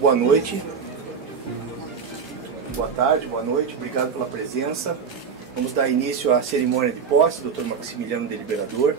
boa noite. Boa tarde, boa noite. Obrigado pela presença. Vamos dar início à cerimônia de posse, Dr. Maximiliano Deliberador.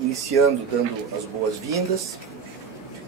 Iniciando, dando as boas-vindas,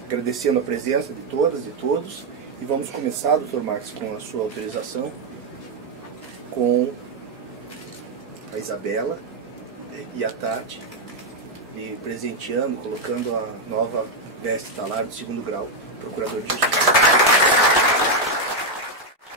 agradecendo a presença de todas e todos. E vamos começar, Dr. Max, com a sua autorização, com a Isabela e a Tati, e presenteando, colocando a nova veste talar do 2º grau, Procurador de Justiça.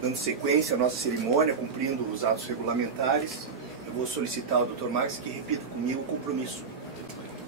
Dando sequência à nossa cerimônia, cumprindo os atos regulamentares, eu vou solicitar ao Dr. Max que repita comigo o compromisso.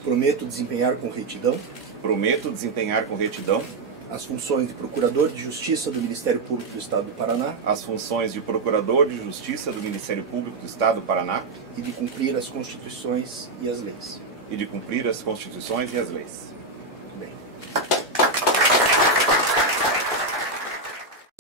Prometo desempenhar com retidão. Prometo desempenhar com retidão as funções de Procurador de Justiça do Ministério Público do Estado do Paraná. As funções de Procurador de Justiça do Ministério Público do Estado do Paraná. E de cumprir as Constituições e as leis. E de cumprir as Constituições e as leis. Muito bem.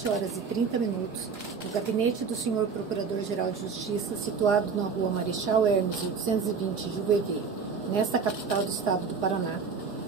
7h30, no gabinete do senhor Procurador-Geral de Justiça, situado na rua Marechal Hermes, 820, Juveveiro, nesta capital do Estado do Paraná.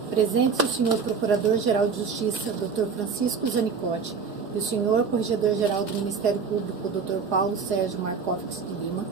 Presentes o senhor Procurador-Geral de Justiça, Dr. Francisco Zanicotti, e o senhor Corregedor-Geral do Ministério Público, Dr. Paulo Sérgio Marcovix de Lima.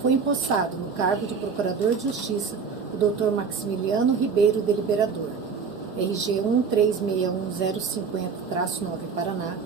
Foi empossado no cargo de Procurador de Justiça o Dr. Maximiliano Ribeiro Deliberador, RG 1361050-9 Paraná,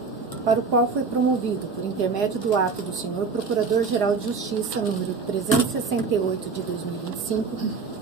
para o qual foi promovido por intermédio do ato do senhor Procurador-Geral de Justiça, número 368 de 2025,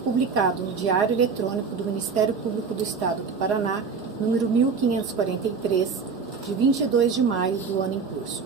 publicado no Diário Eletrônico do Ministério Público do Estado do Paraná, número 1543, de 22 de maio do ano em curso.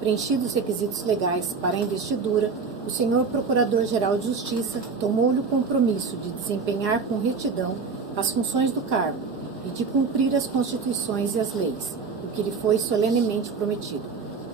Preenchidos os requisitos legais para a investidura, o senhor Procurador-Geral de Justiça tomou-lhe o compromisso de desempenhar com retidão as funções do cargo e de cumprir as Constituições e as leis, o que lhe foi solenemente prometido.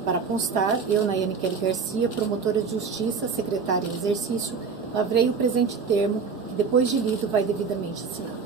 Para constar, eu, Nayane Kelly Garcia, promotora de Justiça, secretária em exercício, lavrei o presente termo, que depois de lido vai devidamente assinado.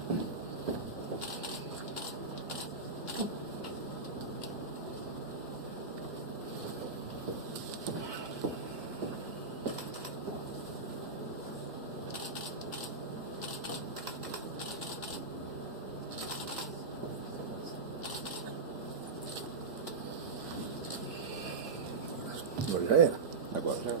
Agora já era. Agora já era.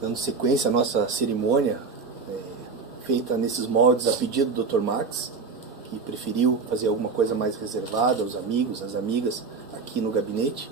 Dando sequência à nossa cerimônia, feita nesses moldes a pedido do Dr. Max, que preferiu fazer alguma coisa mais reservada aos amigos, às amigas, aqui no gabinete,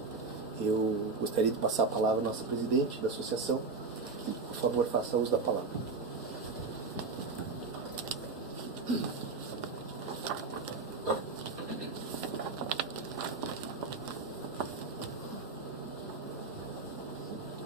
eu gostaria de passar a palavra à nossa presidente da associação, que, por favor, faça uso da palavra.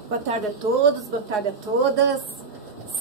Boa tarde a todos, boa tarde a todas.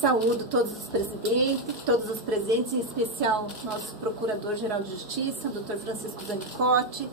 Saúdo todos os presidentes, todos os presentes, em especial nosso Procurador-Geral de Justiça, Dr. Francisco Zanicotti,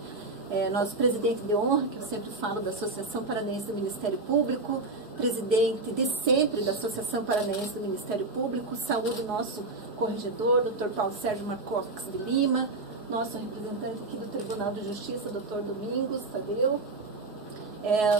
nosso presidente de honra, que eu sempre falo da Associação Paranaense do Ministério Público, presidente de sempre da Associação Paranaense do Ministério Público. Saúdo nosso corregedor, Dr. Paulo Sérgio Marcovix de Lima, nosso representante aqui do Tribunal de Justiça, Dr. Domingos Tadeu,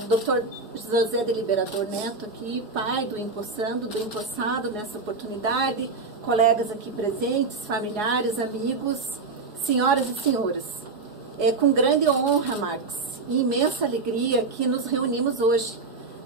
Dr. José Deliberador Neto aqui, pai do empossado nessa oportunidade, colegas aqui presentes, familiares, amigos, senhoras e senhores. Com grande honra, Max, e imensa alegria que nos reunimos hoje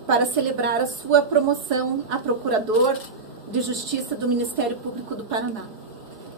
para celebrar a sua promoção a Procurador de Justiça do Ministério Público do Paraná.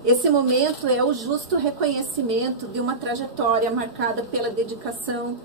Esse momento é o justo reconhecimento de uma trajetória marcada pela dedicação,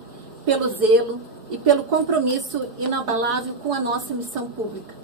pelo zelo e pelo compromisso inabalável com a nossa missão pública.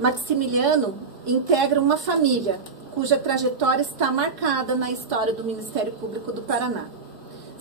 Maximiliano integra uma família cuja trajetória está marcada na história do Ministério Público do Paraná.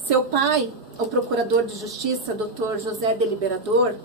Seu pai, o Procurador de Justiça, Dr. José Deliberador,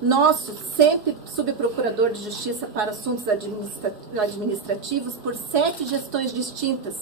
nosso sempre subprocurador de Justiça para Assuntos Administrativos por 7 gestões distintas.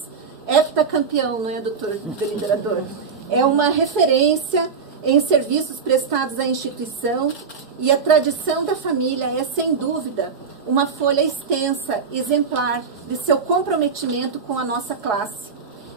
Heptacampeão, não é, doutor deliberador? É uma referência em serviços prestados à instituição, e a tradição da família é, sem dúvida, uma folha extensa, exemplar, de seu comprometimento com a nossa classe,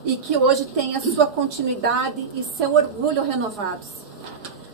e que hoje tem a sua continuidade e seu orgulho renovados.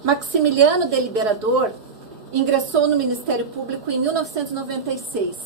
Maximiliano Deliberador ingressou no Ministério Público em 1996,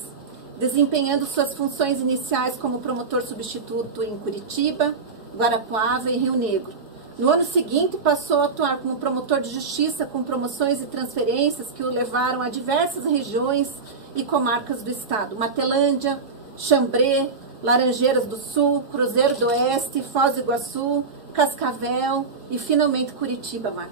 desempenhando suas funções iniciais como promotor substituto em Curitiba, Guarapuava e Rio Negro. No ano seguinte, passou a atuar como promotor de justiça com promoções e transferências que o levaram a diversas regiões e comarcas do estado: Matelândia, Xambrê, Laranjeiras do Sul, Cruzeiro do Oeste, Foz do Iguaçu, Cascavel e, finalmente, Curitiba, Max.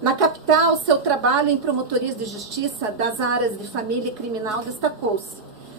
Na capital, seu trabalho em promotorias de justiça das áreas de família e criminal destacou-se,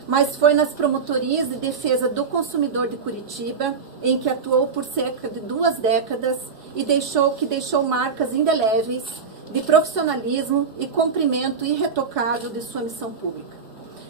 mas foi nas promotorias de defesa do consumidor de Curitiba, em que atuou por cerca de 2 décadas e deixou marcas indeléveis de profissionalismo e cumprimento irretocável de sua missão pública.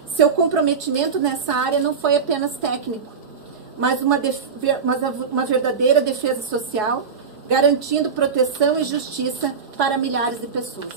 Seu comprometimento nessa área não foi apenas técnico, mas uma verdadeira defesa social, garantindo proteção e justiça para milhares de pessoas.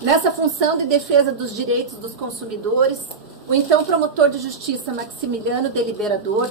Nessa função de defesa dos direitos dos consumidores, o então promotor de justiça Maximiliano Deliberador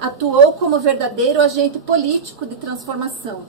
atuou como verdadeiro agente político de transformação,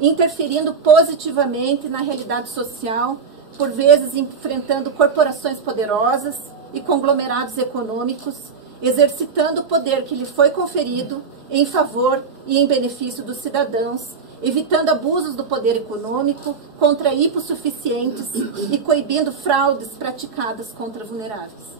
interferindo positivamente na realidade social, por vezes enfrentando corporações poderosas e conglomerados econômicos, exercitando o poder que lhe foi conferido em favor e em benefício dos cidadãos, evitando abusos do poder econômico contra hipossuficientes e coibindo fraudes praticadas contra vulneráveis.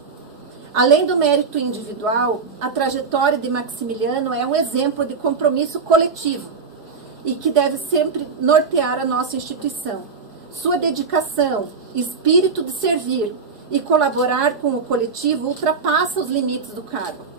Além do mérito individual, a trajetória de Maximiliano é um exemplo de compromisso coletivo e que deve sempre nortear a nossa instituição. Sua dedicação, espírito de servir e colaborar com o coletivo ultrapassa os limites do cargo.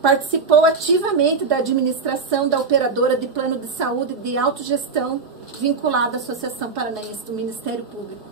Participou ativamente da administração da operadora de plano de saúde de autogestão vinculada à Associação Paranaense do Ministério Público,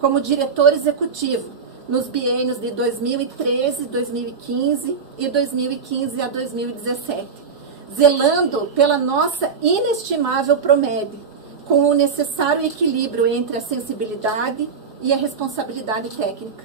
como diretor executivo nos biênios de 2013, 2015 e 2015 a 2017, zelando pela nossa inestimável Promed, com o necessário equilíbrio entre a sensibilidade e a responsabilidade técnica.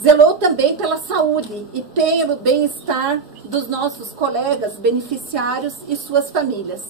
Zelou também pela saúde e pelo bem-estar dos nossos colegas beneficiários e suas famílias.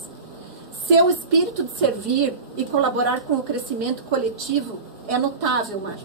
Seu espírito de servir e colaborar com o crescimento coletivo é notável, Max,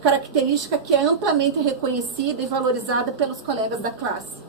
característica que é amplamente reconhecida e valorizada pelos colegas da classe.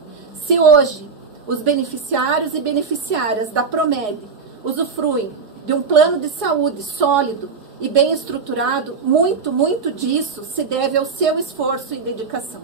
Se hoje os beneficiários e beneficiárias da Promed usufruem de um plano de saúde sólido e bem estruturado, muito disso se deve ao seu esforço e dedicação.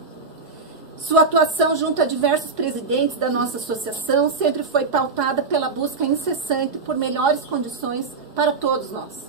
Sua atuação junto a diversos presidentes da nossa associação sempre foi pautada pela busca incessante por melhores condições para todos nós.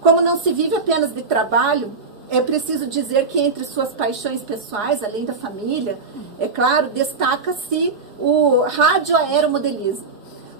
Como não se vive apenas de trabalho, é preciso dizer que entre suas paixões pessoais, além da família, é claro, destaca-se o radioaeromodelismo.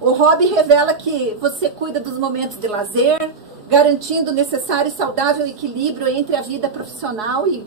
O hobby revela que você cuida dos momentos de lazer, garantindo o necessário e saudável equilíbrio entre a vida profissional e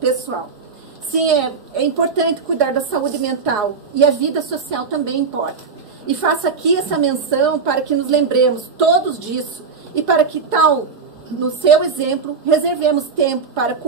pessoal. Sim, é importante cuidar da saúde mental e a vida social também importa. E faço aqui essa menção para que nos lembremos todos disso e para que tal, no seu exemplo, reservemos tempo para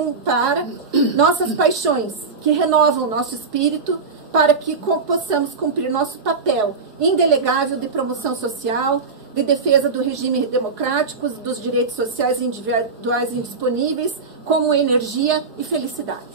nossas paixões que renovam nosso espírito para que possamos cumprir nosso papel indelegável de promoção social, de defesa do regime democrático, dos direitos sociais individuais indisponíveis, como energia e felicidade.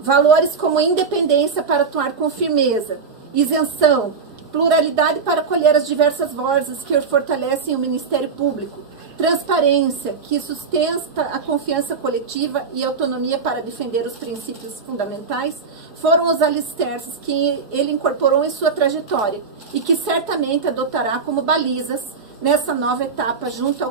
Valores como independência para atuar com firmeza, isenção, pluralidade para acolher as diversas vozes que fortalecem o Ministério Público, transparência, que sustenta a confiança coletiva e autonomia para defender os princípios fundamentais, foram os alicerces que ele incorporou em sua trajetória e que certamente adotará como balizas nessa nova etapa junto ao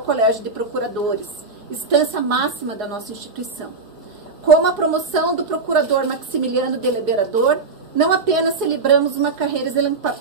Colégio de Procuradores, instância máxima da nossa instituição. Com a promoção do procurador Maximiliano Deliberador, não apenas celebramos uma carreira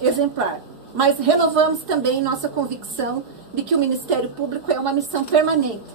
exemplar, mas renovamos também nossa convicção de que o Ministério Público é uma missão permanente.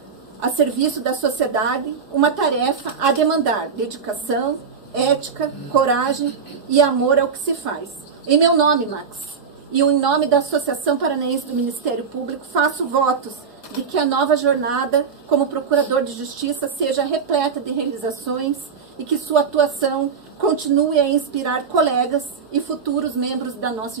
a serviço da sociedade, uma tarefa a demandar dedicação, ética, coragem e amor ao que se faz. Em meu nome, Max, e em nome da Associação Paranaense do Ministério Público, faço votos de que a nova jornada como Procurador de Justiça seja repleta de realizações e que sua atuação continue a inspirar colegas e futuros membros da nossa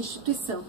instituição.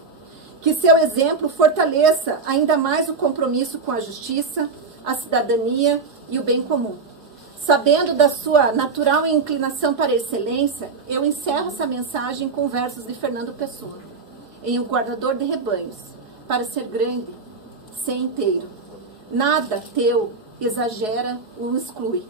Que seu exemplo fortaleça ainda mais o compromisso com a justiça, a cidadania e o bem comum. Sabendo da sua natural inclinação para a excelência, eu encerro essa mensagem com versos de Fernando Pessoa, em O Guardador de Rebanhos, para ser grande, ser inteiro. Nada teu exagera ou exclui.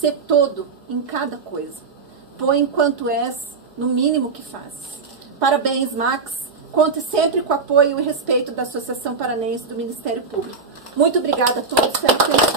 Sê todo em cada coisa. Põe quanto és no mínimo que fazes. Parabéns, Max. Conte sempre com o apoio e o respeito da Associação Paranaense do Ministério Público. Muito obrigada a todos pela atenção.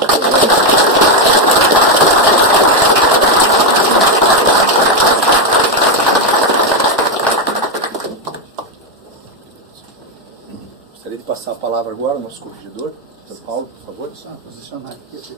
Gostaria de passar a palavra agora ao nosso corregedor, Sr. Paulo, por favor. Só posicionar aqui.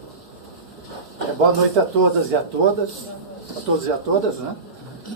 Boa noite a todas e a todas, a todos e a todas, né?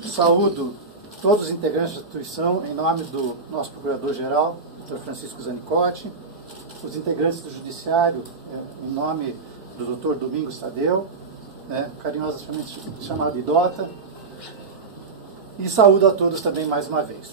Saúdo todos os integrantes da instituição, em nome do nosso Procurador-Geral, Dr. Francisco Zanicotti, os integrantes do Judiciário, em nome do Dr. Domingos Tadeu, carinhosamente chamado Idota, e saúdo a todos também mais uma vez.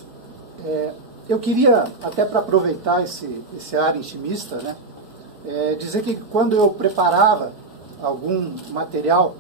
Eu queria, até para aproveitar esse ar intimista, né, dizer que quando eu preparava algum material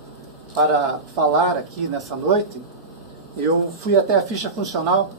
para falar aqui nessa noite, eu fui até a ficha funcional,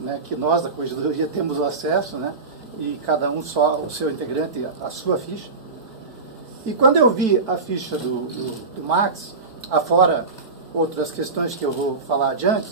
né, que nós da Corregedoria temos o acesso, né, e cada um só, o seu integrante, a sua ficha. E quando eu vi a ficha do Max, afora outras questões que eu vou falar adiante,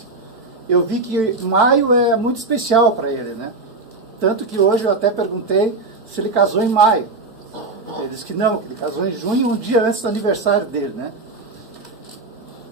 eu vi que maio é muito especial para ele, né? Tanto que hoje eu até perguntei se ele casou em maio. Ele disse que não, que ele casou em junho, um dia antes do aniversário dele, né?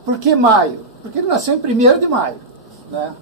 Por que maio? Porque ele nasceu em 1º de maio, né?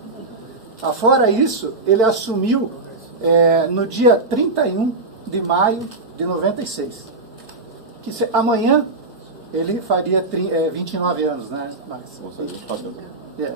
Afora isso, ele assumiu no dia 31 de maio de 96. Amanhã ele faria 29 anos, né, Max?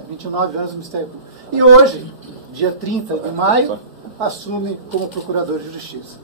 29 anos no Ministério Público. E hoje, dia 30 de maio, assume como Procurador de Justiça.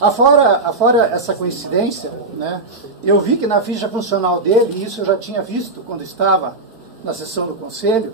Afora essa coincidência, né, eu vi que na ficha funcional dele, e isso eu já tinha visto quando estava na sessão do Conselho,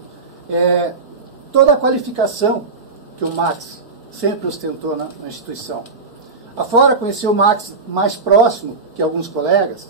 toda a qualificação que o Max sempre ostentou na instituição. Afora conhecer o Max mais próximo que alguns colegas,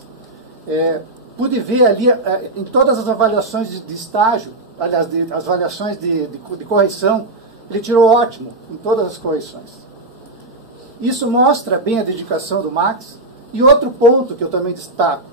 pude ver ali em todas as avaliações de estágio, aliás, as avaliações de correção, ele tirou ótimo em todas as correções. Isso mostra bem a dedicação do Max. E outro ponto que eu também destaco,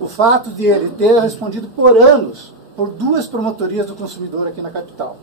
o fato de ele ter respondido por anos por 2 promotorias do consumidor aqui na capital.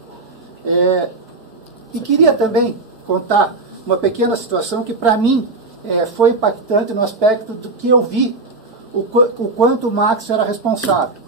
E queria também contar uma pequena situação que para mim foi impactante no aspecto do que eu vi, o quanto o Max era responsável.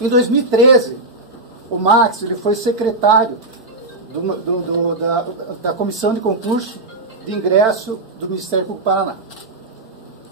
Em 2013, o Max ele foi secretário da Comissão de Concurso de Ingresso do Ministério Público do Paraná.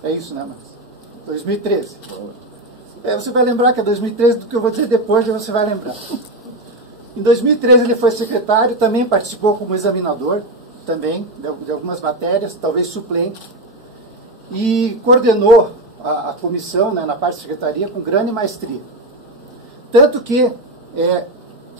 É isso, né, Max? 2013. Você vai lembrar que é 2013 do que eu vou dizer depois, você vai lembrar. Em 2013 ele foi secretário, também participou como examinador, também, de algumas matérias, talvez suplente, e coordenou a comissão, né, na parte de secretaria com grande maestria. Tanto que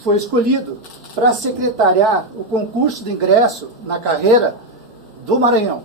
foi escolhido para secretariar o concurso de ingresso na carreira do Maranhão.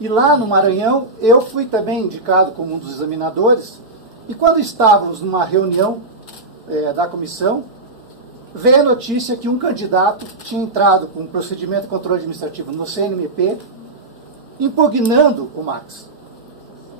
E lá no Maranhão, eu fui também indicado como um dos examinadores, e quando estávamos numa reunião da comissão, veio a notícia que um candidato tinha entrado com um procedimento de controle administrativo no CNMP, impugnando o Max.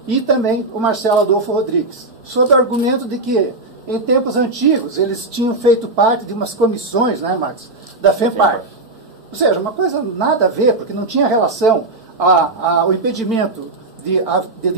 E também o Marcelo Adolfo Rodrigues, sob o argumento de que, em tempos antigos, eles tinham feito parte de umas comissões, né, Max, da FEMPAR. Ou seja, uma coisa nada a ver, porque não tinha relação ao impedimento de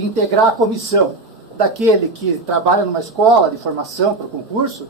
integrar a comissão daquele que trabalha numa escola de formação para o concurso,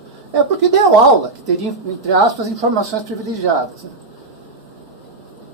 porque deu aula, que teria, entre aspas, informações privilegiadas.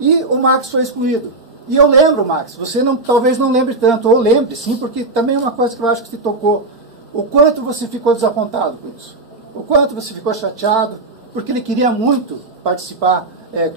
E o Max foi excluído. E eu lembro, Max, você talvez não lembre tanto, ou lembre sim, porque também é uma coisa que eu acho que te tocou. O quanto você ficou desapontado com isso. O quanto você ficou chateado, porque ele queria muito participar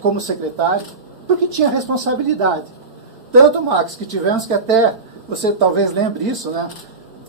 como secretário, porque tinha responsabilidade. Tanto, Max, que tivemos que até, você talvez lembre isso, né,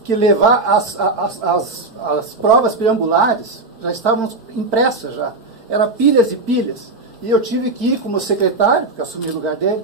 que levar as provas preambulares, já estavam impressas já. Era pilhas e pilhas. E eu tive que ir como secretário, porque assumi o lugar dele,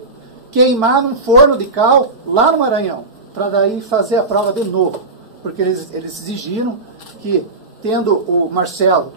queimar num forno de cal lá no Maranhão, para daí fazer a prova de novo. Porque eles exigiram que, tendo o Marcelo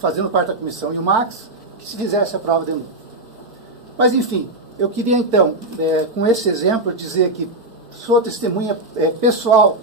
fazendo parte da comissão e o Max, que se fizesse a prova de novo. Mas, enfim, eu queria, então, com esse exemplo, dizer que sou testemunha pessoal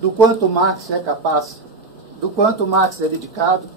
do quanto o Max é capaz, do quanto o Max é dedicado,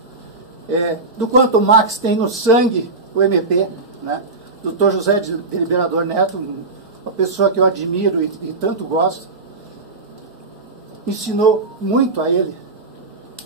do quanto o Max tem no sangue o MP, né? Dr. José Deliberador Neto, uma pessoa que eu admiro e tanto gosto, ensinou muito a ele.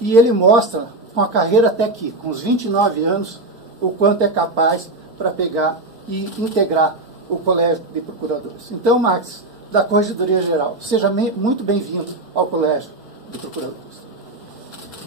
E ele mostra, com a carreira até aqui, com os 29 anos, o quanto é capaz para pegar e integrar o Colégio de Procuradores. Então, Max, da Corregedoria Geral, seja muito bem-vindo ao Colégio de Procuradores.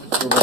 Muito bom.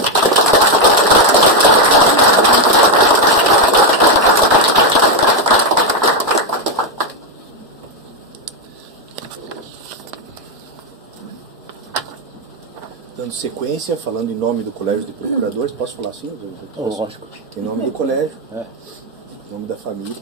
Dando sequência, falando em nome do Colégio de Procuradores, posso falar assim? Lógico. Em nome do colégio, em nome da família.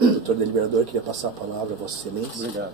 Doutor Deliberador, queria passar a palavra a Vossa Excelência. Obrigado.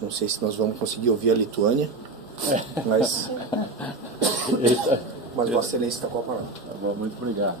Não sei se nós vamos conseguir ouvir a Lituânia, mas Vossa Excelência está com a palavra. Tá bom, muito obrigado.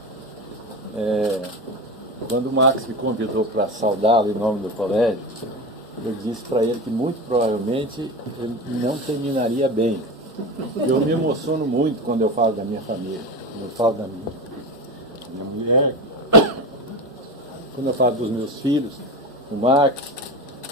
Quando o Max me convidou para saudá-lo em nome do colégio, eu disse para ele que muito provavelmente ele não terminaria bem. Eu me emociono muito quando eu falo da minha família, quando eu falo da minha mulher, quando eu falo dos meus filhos, o Max,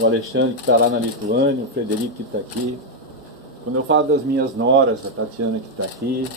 o Alexandre que está lá na Lituânia, o Frederico que está aqui, quando eu falo das minhas noras, a Tatiana que está aqui,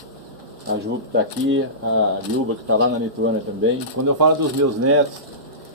a Ju que está aqui, a Liuba que está lá na Lituânia também, quando eu falo dos meus netos,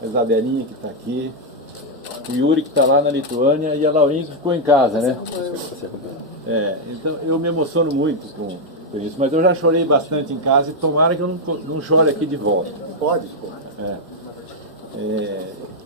a Isabelinha que está aqui, o Yuri que está lá na Lituânia e a Laurinha que ficou em casa, né? Então eu me emociono muito com isso, mas eu já chorei bastante em casa e tomara que eu não chore aqui de volta. Pode?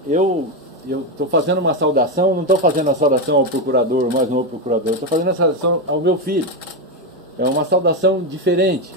Eu estou fazendo uma saudação, não estou fazendo a saudação ao procurador, mais novo procurador, estou fazendo a saudação ao meu filho. É uma saudação diferente.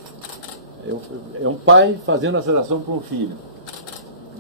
É um pai fazendo a saudação para um filho.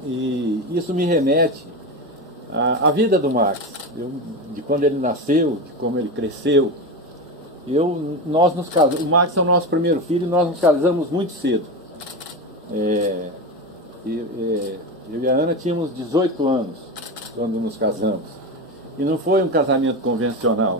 E isso me remete à vida do Max, de quando ele nasceu, de como ele cresceu. Nós nos casamos, o Max é o nosso primeiro filho e nós nos casamos muito cedo. Eu e a Ana tínhamos 18 anos quando nos casamos. E não foi um casamento convencional.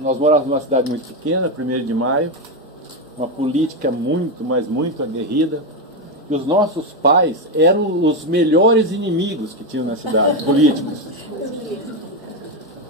Nós morávamos numa cidade muito pequena, 1º de Maio, uma política muito, mas muito aguerrida. E os nossos pais eram os melhores inimigos que tinham na cidade, políticos.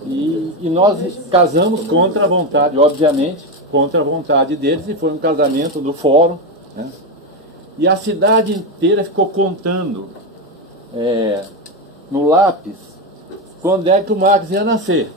E nós casamos contra a vontade, obviamente, contra a vontade deles, e foi um casamento do fórum, né? E a cidade inteira ficou contando no lápis quando é que o Max ia nascer.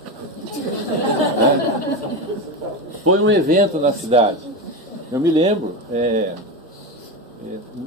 Foi um evento na cidade. Eu me lembro,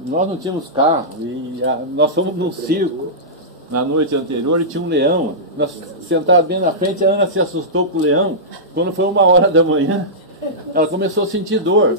nós não tínhamos carro, e nós fomos num circo na noite anterior e tinha um leão. Nós sentados bem na frente, a Ana se assustou com o leão. Quando foi 1h da manhã, ela começou a sentir dor.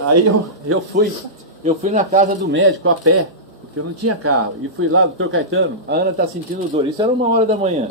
Aí eu fui na casa do médico a pé, porque eu não tinha carro. E fui lá, doutor Caetano, a Ana está sentindo dor. Isso era 1h da manhã.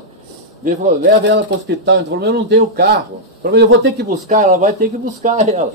Ele falou, leva ela para o hospital. Ele falou, eu não tenho carro. Eu falei, eu vou ter que buscar, ela vai ter que buscar ela.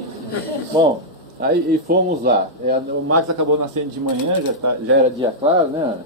Bom, aí fomos lá. O Max acabou nascendo de manhã, já era dia claro, né, Ana?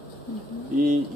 E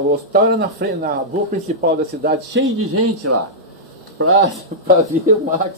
o hospital era na frente, na rua principal da cidade, cheio de gente lá, para ver o Max.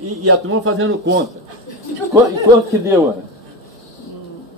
E a turma fazendo conta. E quanto que deu, Ana?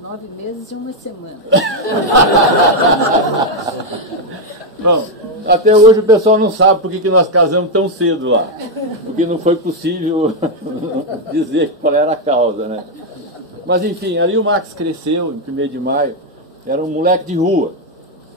9 meses e 1 semana. Bom, até hoje o pessoal não sabe por que nós casamos tão cedo lá. Porque não foi possível dizer qual era a causa, né? Mas enfim, ali o Max cresceu em 1º de Maio. Era um moleque de rua.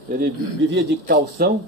Ele vivia de calção,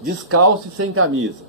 descalço e sem camisa,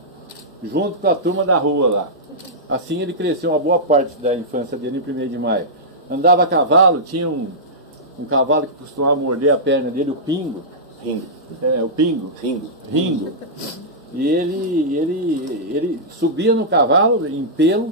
junto com a turma da rua lá. Assim ele cresceu uma boa parte da infância dele em 1º de Maio. Andava a cavalo, tinha um cavalo que costumava morder a perna dele, o Pingo. Ringo. O Pingo. Ringo. E ele subia no cavalo em pelo,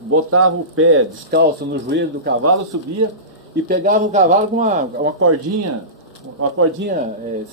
botava o pé descalço no joelho do cavalo, subia e pegava o cavalo com uma cordinha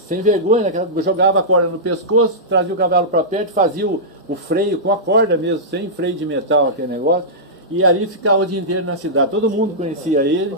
sem vergonha, jogava a corda no pescoço, trazia o cavalo para perto, fazia o freio com a corda mesmo, sem freio de metal, aquele negócio, e ali ficava o dia inteiro na cidade. Todo mundo conhecia ele.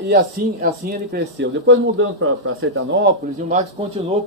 E assim ele cresceu. Depois mudando para Sertanópolis, e o Max continuou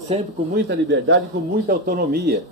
sempre com muita liberdade e com muita autonomia,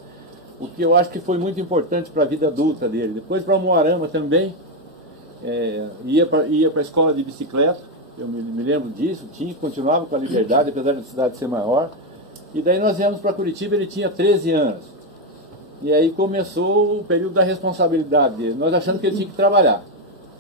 o que eu acho que foi muito importante para a vida adulta dele. Depois para Umuarama também, ia para a escola de bicicleta, eu me lembro disso, continuava com a liberdade, apesar da cidade ser maior. E daí nós viemos para Curitiba, ele tinha 13 anos. E aí começou o período da responsabilidade dele, nós achando que ele tinha que trabalhar.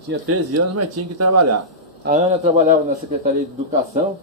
Tinha 13 anos, mas tinha que trabalhar. A Ana trabalhava na Secretaria de Educação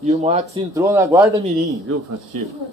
e o Max entrou na Guarda Mirim, viu, Francisco?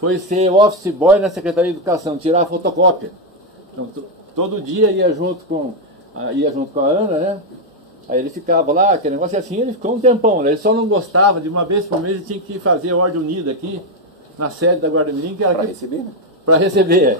Foi ser office boy na Secretaria de Educação, tirar a fotocópia. Então, todo dia ia junto com a Ana, né? Aí ele ficava lá, aquele negócio, e assim ele ficou um tempão, né? Ele só não gostava, de uma vez por mês ele tinha que fazer ordem unida aqui, na sede da Guarda Mirim, que era Para receber, né? Para receber.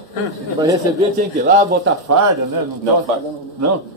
Para receber tinha que ir lá, botar farda, né? Não, farda não.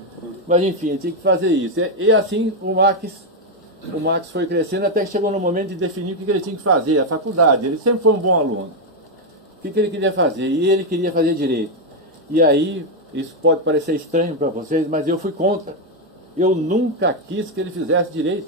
Mas enfim, ele tinha que fazer isso. E assim o Max foi crescendo até que chegou no momento de definir o que ele tinha que fazer, a faculdade. Ele sempre foi um bom aluno. O que ele queria fazer? E ele queria fazer direito. E aí, isso pode parecer estranho para vocês, mas eu fui contra. Eu nunca quis que ele fizesse direito.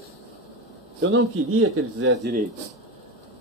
Eu não queria que ele fizesse direito.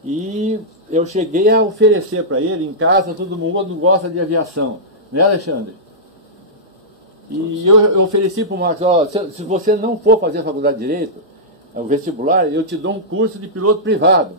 E eu cheguei a oferecer para ele, em casa, todo mundo gosta de aviação. Né, Alexandre? E eu ofereci para o Marcos, se você não for fazer a faculdade de Direito, o vestibular, eu te dou um curso de piloto privado.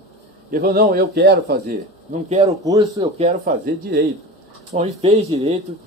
Ele falou, não, eu quero fazer. Não quero o curso, eu quero fazer Direito. Bom, e fez Direito,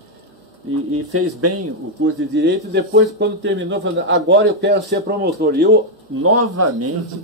e fez bem o curso de Direito, e depois, quando terminou, falou, agora eu quero ser promotor. E eu, novamente,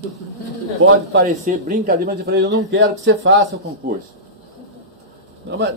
pode parecer brincadeira, mas eu falei, eu não quero que você faça o concurso.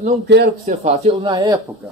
Não quero que você faça. Eu, na época,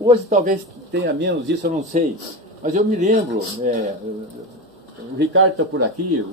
hoje talvez tenha menos isso, eu não sei, mas eu me lembro, o Ricardo está por aqui,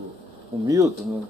o Milton,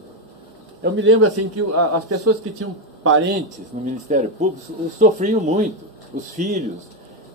eu me lembro assim que as pessoas que tinham parentes no Ministério Público sofriam muito, os filhos,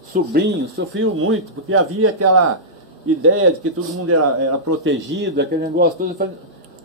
sobrinhos, sofriam muito, porque havia aquela ideia de que todo mundo era protegido, aquele negócio todo. Eu falei,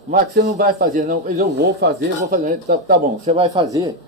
Max, você não vai fazer, não. Eu vou fazer. Tá bom, você vai fazer,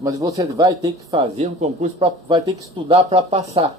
mas você vai ter que fazer um concurso, vai ter que estudar para passar.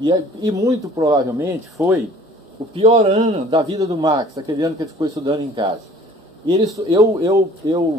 E muito provavelmente foi o pior ano da vida do Max, aquele ano que ele ficou estudando em casa. E eu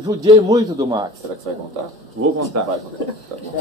judiei muito do Max. Será que você vai contar? Vou contar. Vai contar. Tá bom.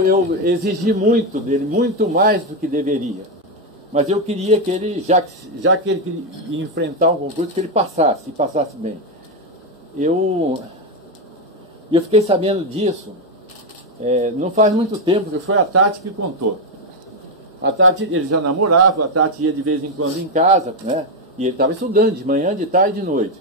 Eu exigi muito dele, muito mais do que deveria. Mas eu queria que ele, já que ele ia enfrentar um concurso, que ele passasse, e passasse bem. Eu fiquei sabendo disso, não faz muito tempo, que foi a Tati que contou. A Tati, ele já namorava, a Tati ia de vez em quando em casa, né? E ele estava estudando de manhã, de tarde e de noite.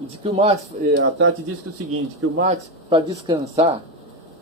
E disse que o Max, a Tati disse que o seguinte, que o Max, para descansar,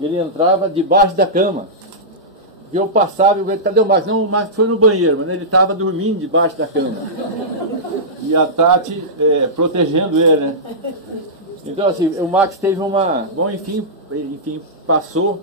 ele entrava debaixo da cama. E eu passava e eu falei, cadê o Max? Não, o Max foi no banheiro, mas ele estava dormindo debaixo da cama. E a Tati protegendo ele, né? Então assim, o Max teve uma... Bom, enfim passou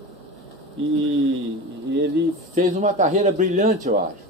e ele fez uma carreira brilhante, eu acho.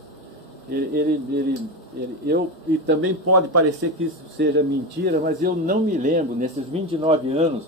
E também pode parecer que isso seja mentira, mas eu não me lembro, nesses 29 anos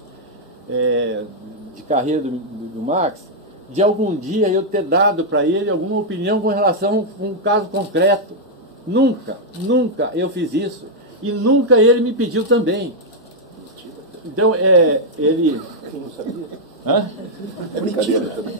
de carreira do Max, de algum dia eu ter dado para ele alguma opinião com relação a um caso concreto. Nunca eu fiz isso. E nunca ele me pediu também. Então, ele... Quem não sabia? Hã? É brincadeira também.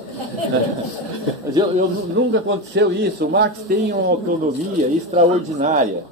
Mas nunca aconteceu isso. O Max tem uma autonomia extraordinária.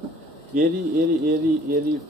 Ele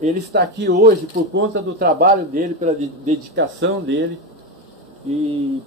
está aqui hoje por conta do trabalho dele, pela dedicação dele e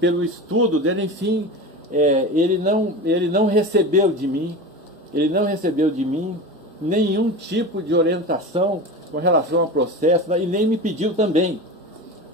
pelo estudo dele. Enfim, ele não recebeu de mim ele não recebeu de mim nenhum tipo de orientação com relação ao processo, e nem me pediu também,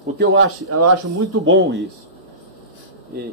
porque eu acho muito bom isso.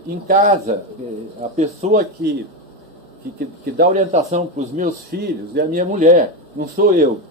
Em casa, a pessoa que dá orientação para os meus filhos é a minha mulher, não sou eu.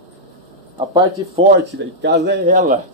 A parte forte em casa é ela.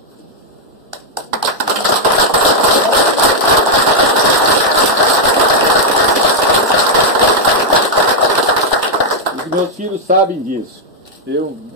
Os meus filhos sabem disso.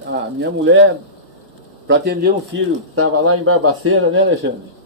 A minha mulher, para atender um filho que estava lá em Barbacena, né, Alexandre?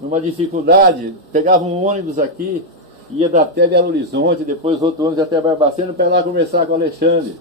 Numa dificuldade, pegava um ônibus aqui, ia até Belo Horizonte, depois outro ônibus até Barbacena para ir lá conversar com o Alexandre.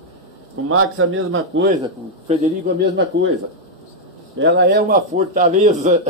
Com o Max a mesma coisa, com o Frederico a mesma coisa. Ela é uma fortaleza.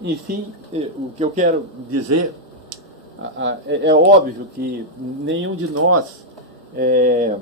Enfim, o que eu quero dizer, é óbvio que nenhum de nós é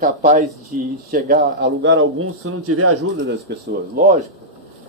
capaz de chegar a lugar algum se não tiver ajuda das pessoas, lógico.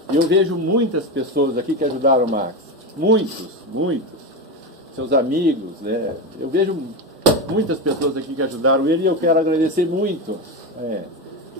E eu vejo muitas pessoas aqui que ajudaram o Max, muitos, seus amigos, né? Eu vejo muitas pessoas aqui que ajudaram ele, e eu quero agradecer muito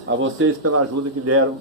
a vocês pela ajuda que deram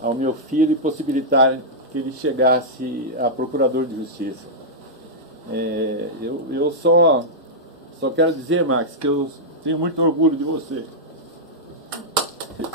ao meu filho e possibilitarem que ele chegasse a procurador de justiça. Eu só quero dizer, Max, que eu tenho muito orgulho de você. Eu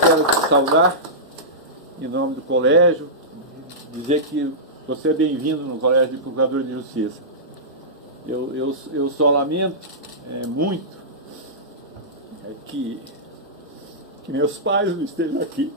quero te saudar em nome do colégio, dizer que você é bem-vindo no Colégio de Procurador de Justiça. Eu só lamento muito que meus pais não estejam aqui,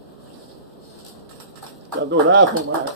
que adoravam o Max.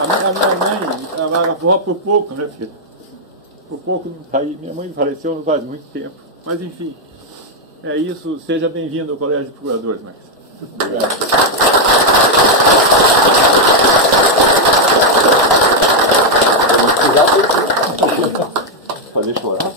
A minha mãe, a avó por pouco, né, filho? Por pouco não tá aí. Minha mãe faleceu não faz muito tempo. Mas enfim, é isso. Seja bem-vindo ao Colégio de Procuradores, Max. Obrigado. Fazer chorar?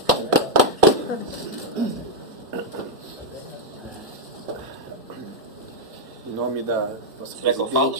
Em nome da nossa Será que eu falo?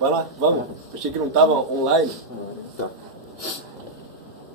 Vai lá, vamos. Achei que não estava online. Tá.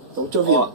Estamos te ouvindo. Ó,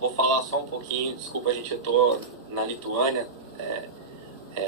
vou falar só um pouquinho. Desculpa, gente, eu tô na Lituânia.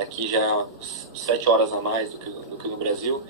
Aqui já 7 horas a mais do que no Brasil.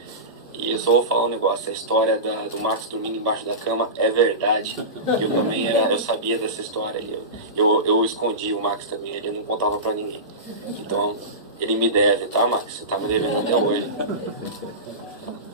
E eu só vou falar um negócio. A história do Max dormindo embaixo da cama é verdade. Eu também eu sabia dessa história ali. Eu escondi o Max também. Ele não contava pra ninguém. Então, ele me deve, tá, Max? Você tá me devendo até hoje.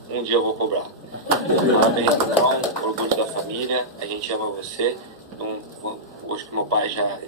Um dia eu vou cobrar. Parabéns, então. Orgulho da família. A gente ama você. Então, hoje que meu pai já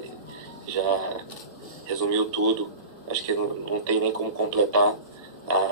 resumiu tudo. Acho que não tem nem como completar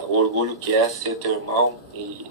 o orgulho que é ser teu irmão, e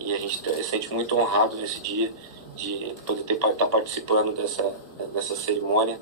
a gente se sente muito honrado nesse dia de poder estar participando dessa cerimônia.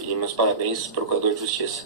E meus parabéns, Procurador de Justiça.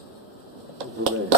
Muito bem.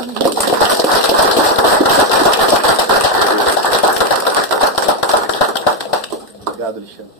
Obrigado, Alexandre.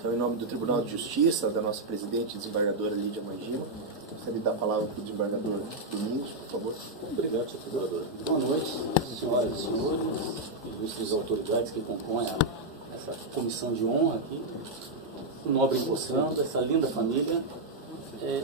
Então, em nome do Tribunal de Justiça, da nossa presidente, desembargadora Lídia Mangila, gostaria de dar a palavra para o desembargador Domingos, por favor. Obrigado, senhor procurador. Boa noite, senhoras e senhores, ilustres autoridades que compõem essa comissão de honra aqui, o nobre encontrando, essa linda família.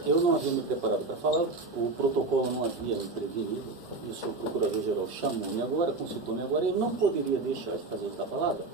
Eu não havia me preparado para falar, o protocolo não havia me prevenido, e o senhor procurador-geral chamou-me agora, consultou-me agora, e eu não poderia deixar de fazer esta palavra,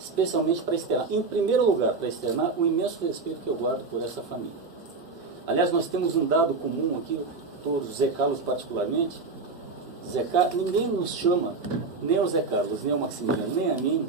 especialmente para externar, em primeiro lugar, para externar o imenso respeito que eu guardo por essa família. Aliás, nós temos um dado comum aqui, todos, Zé Carlos particularmente. Ninguém nos chama, nem o Zé Carlos, nem o Maximiliano, nem a mim,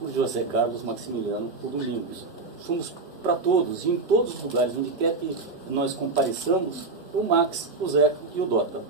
por José Carlos Maximiliano por Domingos. Somos para todos, e em todos os lugares onde quer que nós compareçamos, o Max, o Zeca e o Dota.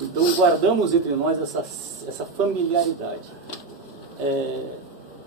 Então guardamos entre nós essa familiaridade.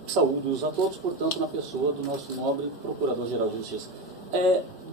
Saúdos a todos, portanto, na pessoa do nosso nobre Procurador-Geral de Justiça.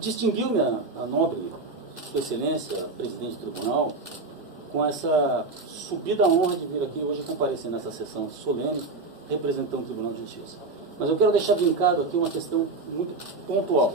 Distinguiu-me a nobre Sua Excelência, presidente do tribunal, com essa subida honra de vir aqui hoje comparecer nessa sessão solene, representando o Tribunal de Justiça. Mas eu quero deixar vincado aqui uma questão muito pontual.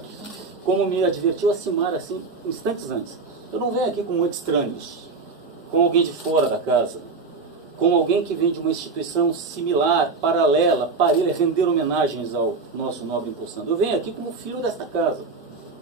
Como me advertiu a Simara, assim, instantes antes. Eu não venho aqui com estranhos, com alguém de fora da casa, como alguém que vem de uma instituição similar, paralela, parelha, render homenagens ao nosso nobre impulsando. Eu venho aqui como filho desta casa.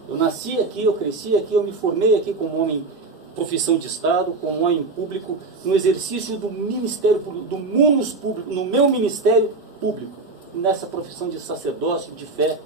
Eu nasci aqui, eu cresci aqui, eu me formei aqui como homem, profissão de Estado, como homem público, no exercício do ministério público, do munus público, no meu ministério público, nessa profissão de sacerdócio, de fé,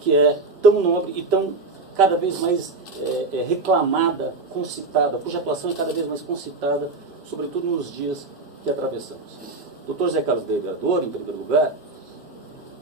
que é tão nobre e tão cada vez mais reclamada, concitada, cuja atuação é cada vez mais concitada, sobretudo nos dias que atravessamos. Dr. Zé Carlos Delegador, em primeiro lugar,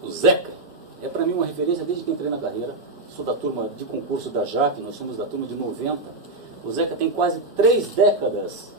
o Zeca, é para mim uma referência desde que entrei na carreira. Sou da turma de concurso da JAC, nós somos da turma de 90. O Zeca tem quase 3 décadas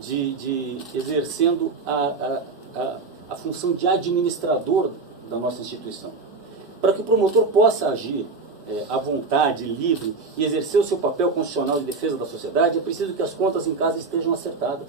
de exercendo a função de administrador da nossa instituição. Para que o promotor possa agir à vontade, livre, e exercer o seu papel constitucional de defesa da sociedade, é preciso que as contas em casa estejam acertadas.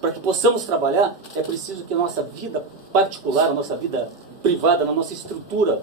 Para que possamos trabalhar, é preciso que a nossa vida particular, a nossa vida privada, na nossa estrutura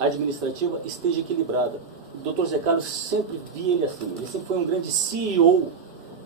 administrativa, esteja equilibrada. O Dr. Zé Carlos sempre via ele assim. Ele sempre foi um grande CEO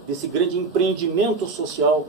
desse grande empreendimento social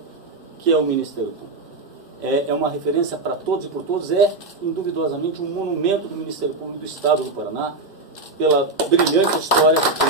que é o Ministério Público. É uma referência para todos e por todos, é induvidosamente um monumento do Ministério Público do Estado do Paraná, pela brilhante história que tem.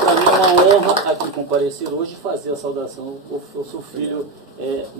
Para mim é uma honra aqui comparecer hoje e fazer a saudação ao seu filho,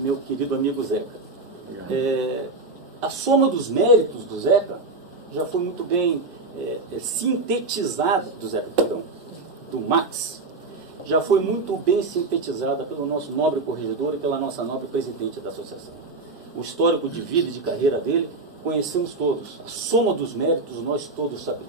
meu querido amigo Zeca. A soma dos méritos do Zeca já foi muito bem sintetizada, do Max, já foi muito bem sintetizada pelo nosso nobre corregedor e pela nossa nobre presidente da associação. O histórico de vida e de carreira dele conhecemos todos. A soma dos méritos nós todos sabemos.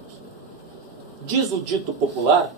Diz o dito popular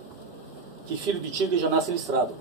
que filho de tigre já nasce listrado.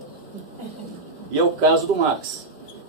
E é o caso do Max.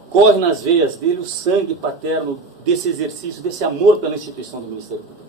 Corre nas veias dele o sangue paterno desse exercício, desse amor pela instituição do Ministério Público.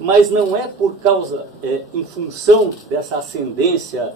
Mas não é por causa, em função dessa ascendência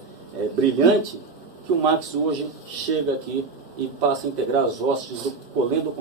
brilhante, que o Max hoje chega aqui e passa a integrar as hostes do Colendo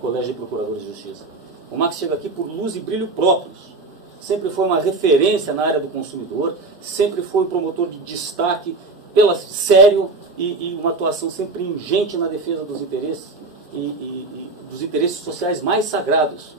Colégio de Procuradores de Justiça. O Max chega aqui por luz e brilho próprios. Sempre foi uma referência na área do consumidor, sempre foi promotor de destaque pela sério e uma atuação sempre ingente na defesa dos interesses e dos interesses sociais mais sagrados,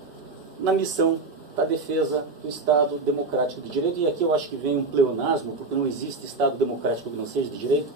na missão da defesa do Estado democrático de direito. E aqui eu acho que vem um pleonasmo, porque não existe Estado democrático que não seja de direito,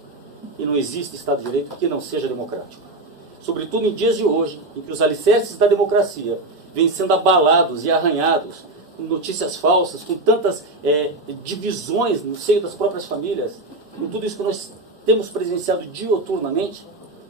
e não existe Estado de direito que não seja democrático. Sobretudo em dias de hoje, em que os alicerces da democracia vêm sendo abalados e arranhados, com notícias falsas, com tantas divisões no seio das próprias famílias, com tudo isso que nós temos presenciado dioturnamente,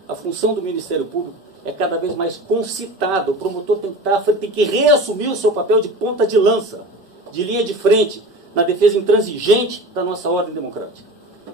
a função do Ministério Público é cada vez mais concitada. O promotor tem que reassumir o seu papel de ponta de lança, de linha de frente, na defesa intransigente da nossa ordem democrática.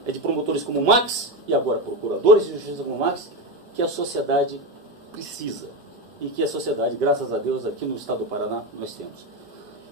É de promotores como o Max, e agora procuradores de justiça como o Max, que a sociedade precisa. E que a sociedade, graças a Deus, aqui no estado do Paraná, nós temos.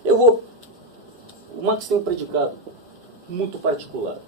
O Max tem um predicado muito particular.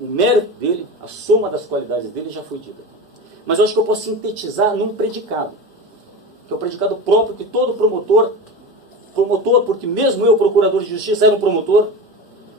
O mérito dele, a soma das qualidades dele já foi dita. Mas eu acho que eu posso sintetizar num predicado, que é o predicado próprio que todo promotor, porque mesmo eu, procurador de justiça, era um promotor,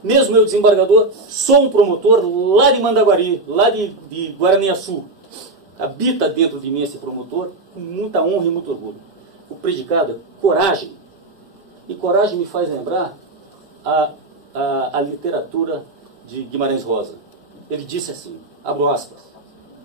mesmo eu, desembargador, sou um promotor lá de Mandaguari, lá de Guaraniaçu. Habita dentro de mim esse promotor com muita honra e muito orgulho. O predicado é coragem. E coragem me faz lembrar a literatura de Guimarães Rosa. Ele disse assim, abro aspas,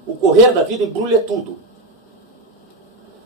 o correr da vida embrulha tudo.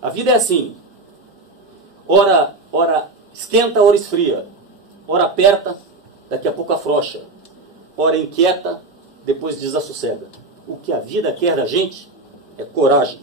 A vida é assim, ora esquenta, ora esfria, ora aperta, daqui a pouco afrouxa, ora inquieta, depois desassossega. O que a vida quer da gente é coragem.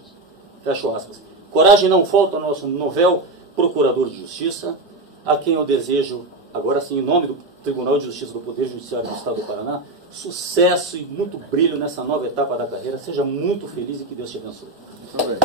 Fecho aspas. Coragem não falta ao nosso novel procurador de justiça, a quem eu desejo, agora sim, em nome do Tribunal de Justiça do Poder Judiciário do Estado do Paraná, sucesso e muito brilho nessa nova etapa da carreira. Seja muito feliz e que Deus te abençoe. Muito bem.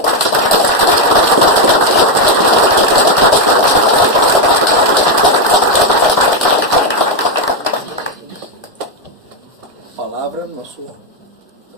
Palavra, nosso... Está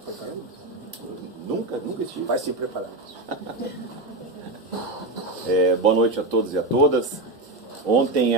preparado? Nunca estive. Vai se preparar. Boa noite a todos e a todas. Ontem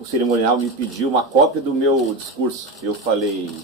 o cerimonial me pediu uma cópia do meu discurso. Eu falei,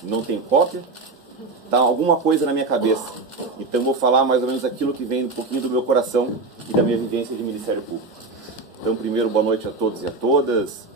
não tem cópia, Tá alguma coisa na minha cabeça. Então eu vou falar mais ou menos aquilo que vem um pouquinho do meu coração e da minha vivência de Ministério Público. Então, primeiro, boa noite a todos e a todas.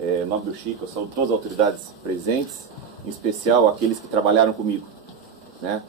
Em nome do Chico, eu saúdo todas as autoridades presentes, em especial aqueles que trabalharam comigo, né?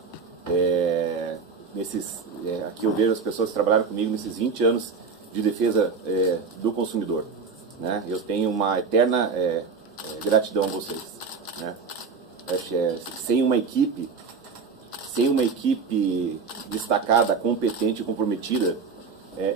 Aqui eu vejo as pessoas que trabalharam comigo nesses 20 anos de defesa do consumidor, né? Eu tenho uma eterna gratidão a vocês, né? Sem uma equipe destacada, competente e comprometida,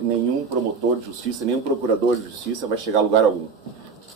nenhum promotor de justiça, nenhum procurador de justiça vai chegar a lugar algum,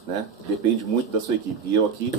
né? Depende muito da sua equipe. E eu aqui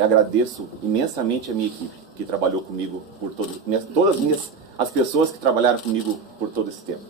agradeço imensamente a minha equipe que trabalhou comigo por todas as pessoas que trabalharam comigo por todo esse tempo.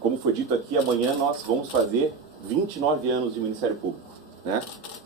Como foi dito aqui, amanhã nós vamos fazer 29 anos de Ministério Público, né?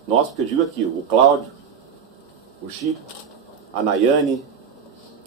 Nós, porque eu digo aqui, o Cláudio, o Chico, a Nayane,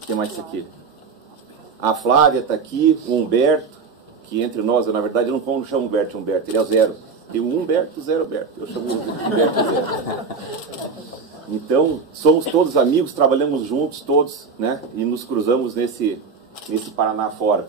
quem mais isso aqui? A Flávia está aqui, o Humberto, que entre nós, na verdade, eu não chamo Humberto, ele é o Zero. Tem o Humberto, o Zero Humberto. Eu chamo o Humberto Zero. Então, somos todos amigos, trabalhamos juntos, todos, né? E nos cruzamos nesse Paraná fora.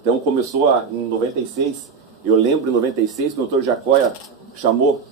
Então, começou em 96. Eu lembro em 96 que o doutor Jacóia chamou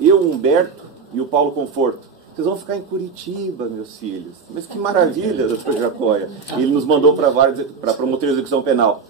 eu, o Humberto e o Paulo Conforto. Vocês vão ficar em Curitiba, meus filhos. Mas que maravilha, doutor Jacóia. E ele nos mandou para a promotoria de execução penal.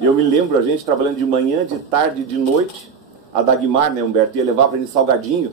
Eu me lembro, a gente trabalhando de manhã, de tarde, de noite. A Dagmar, né, Humberto, ia levar para a gente salgadinho,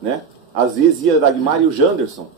né? Às vezes ia a Dagmar e o Janderson.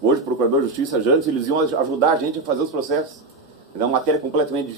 Hoje, o procurador de justiça Janderson, eles iam ajudar a gente a fazer os processos. É uma matéria completamente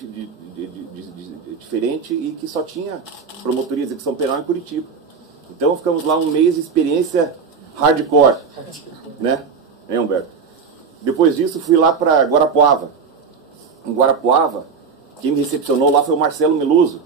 diferente e que só tinha promotoria de execução penal em Curitiba. Então ficamos lá um mês de experiência hardcore, né, Humberto? Depois disso fui lá para Guarapuava. Em Guarapuava, quem me recepcionou lá foi o Marcelo Meluso,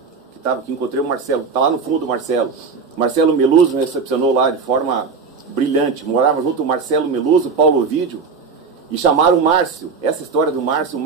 que encontrei o Marcelo, está lá no fundo o Marcelo. Marcelo Meluso me recepcionou lá de forma brilhante. Morava junto o Marcelo Meluso, o Paulo Ovídio, e chamaram o Márcio. Essa história do Márcio, o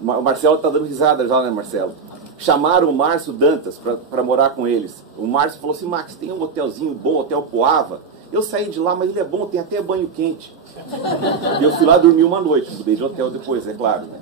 Marcelo está dando risada já, né, Marcelo? Chamaram o Márcio Dantas para morar com eles. O Márcio falou assim: Max, tem um hotelzinho bom, Hotel Poava. Eu saí de lá, mas ele é bom, tem até banho quente. E eu fui lá dormir uma noite, mudei de hotel depois, é claro, né?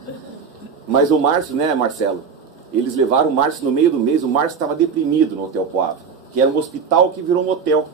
Mas o Márcio, né, Marcelo? Eles levaram o Márcio no meio do mês, o Márcio estava deprimido no Hotel Poava, que era um hospital que virou um hotel.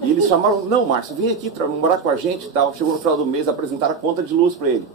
E eles chamaram: não, Márcio, vem aqui morar com a gente e tal. Chegou no final do mês, apresentaram a conta de luz para ele.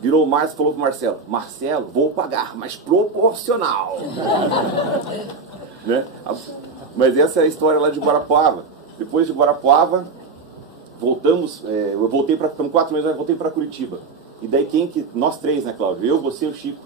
Virou o Márcio e falou para o Marcelo: Marcelo, vou pagar, mas proporcional. Né? Mas essa é a história lá de Guarapuava. Depois de Guarapuava, voltamos, eu voltei para, ficamos 4 meses, eu voltei para Curitiba. E daí nós três, né, Cláudio? Eu, você e o Chico.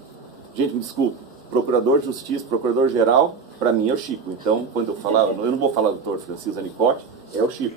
Gente, me desculpe, procurador de justiça, procurador-geral, para mim é o Chico. Então, quando eu falava, eu não vou falar do doutor Francisco Zanicotti, é o Chico.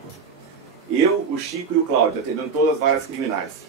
Eu, o Chico e o Cláudio, atendendo todas as varas criminais.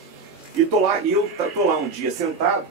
E tô lá um dia sentado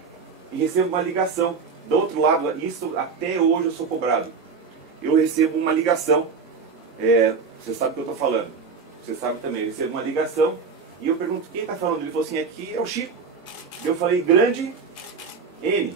e recebo uma ligação. Do outro lado, isso até hoje eu sou cobrado. Eu recebo uma ligação, você sabe o que eu estou falando, você sabe também, eu recebo uma ligação e eu pergunto: quem está falando? Ele falou assim: aqui é o Chico. Eu falei: grande N.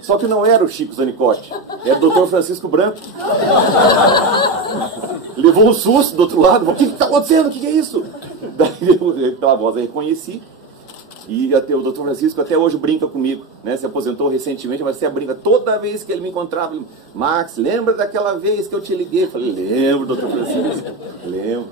Só que não era o Chico Zanicotti, era o doutor Francisco Branco. Levou um susto do outro lado: o que está acontecendo? O que é isso? Daí eu, pela voz, eu reconheci. E até o doutor Francisco até hoje brinca comigo, né? Se aposentou recentemente, mas você brinca. Toda vez que ele me encontrava, ele: Max, lembra daquela vez que eu te liguei? Eu falei: lembro, doutor Francisco, lembro.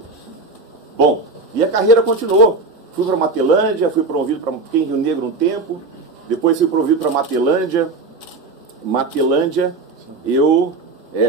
Bom, e a carreira continuou. Fui para Matelândia, fui promovido para Rio Negro um tempo, depois fui promovido para Matelândia.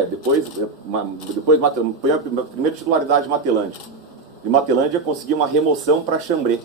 Depois foi a primeira titularidade de Matelândia. De Matelândia consegui uma remoção para Xambrê.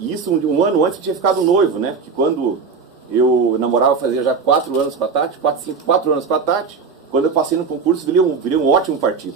E isso um ano antes eu tinha ficado noivo, né? Porque quando eu namorava, fazia já 4 anos com a Tati, 4 anos com a Tati, quando eu passei no concurso, virei um ótimo partido.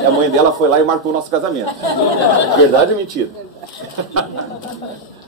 E a mãe dela foi lá e marcou o nosso casamento. Verdade ou mentira?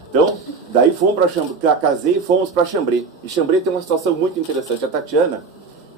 Então, daí fomos para Xambrê, casei e fomos para Xambrê. E Xambrê tem uma situação muito interessante. A Tatiana,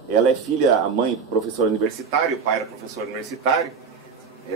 ela é filha, a mãe professora universitária, o pai era professor universitário,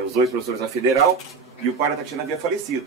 os dois professores na Federal, e o pai da Tatiana havia falecido.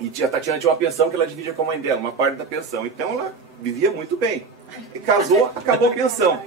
E a Tatiana tinha uma pensão que ela dividia com a mãe dela, uma parte da pensão. Então ela vivia muito bem. E casou, acabou a pensão.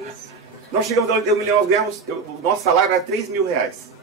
Nós chegamos ao milhão, nós ganhamos, o nosso salário era 3 mil reais.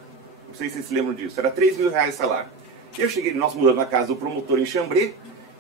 Não sei se vocês se lembram disso, era 3 mil reais o salário. Eu cheguei, nós mudamos na casa do promotor em Xambrê,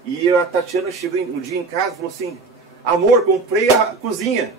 e a Tatiana chegou um dia em casa e falou assim, amor, comprei a cozinha.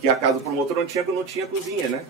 Que a casa do promotor não tinha cozinha, né?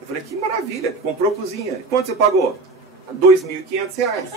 Eu falei, que maravilha, comprou cozinha. Quanto você pagou? R$2.500.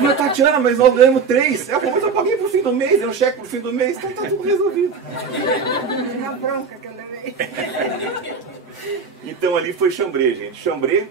Mas Tatiana, mas nós ganhamos 3. Ela falou, mas eu paguei pro fim do mês, eu cheque pro fim do mês, então tá tudo resolvido. Na bronca que eu levei. Então ali foi Xambrê, gente. Xambrê,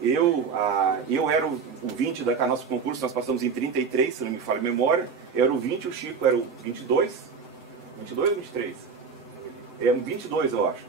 eu era o 20 da nosso concurso, nós passamos em 33, se não me falha a memória. Eu era o 20, o Chico era o 22. 22 ou 23? É 22, eu acho.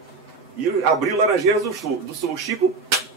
E abriu Laranjeiras do Sul. O Chico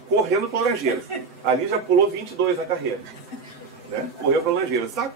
correndo para Laranjeiras. Ali já pulou 22 na carreira. Né? Correu para Laranjeiras, sabe?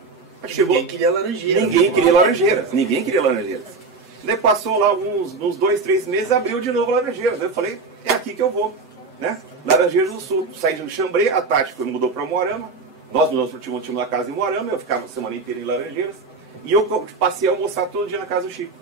Chegou... Ninguém queria Laranjeiras. Ninguém queria Laranjeiras. Ninguém queria Laranjeiras. Daí passou lá uns 2, 3 meses, abriu de novo Laranjeiras. Eu falei, é aqui que eu vou. Né? Laranjeiras do Sul. Saí de Xambrê, a Tati mudou para Moarama. Nós mudamos para o time da casa em Moarama. Eu ficava a semana inteira em Laranjeiras. E eu passei a almoçar todo dia na casa do Chico.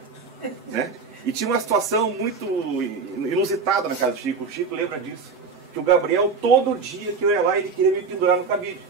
Né? E tinha uma situação muito inusitada na casa do Chico. O Chico lembra disso. Que o Gabriel, todo dia que eu ia lá, ele queria me pendurar no cabide.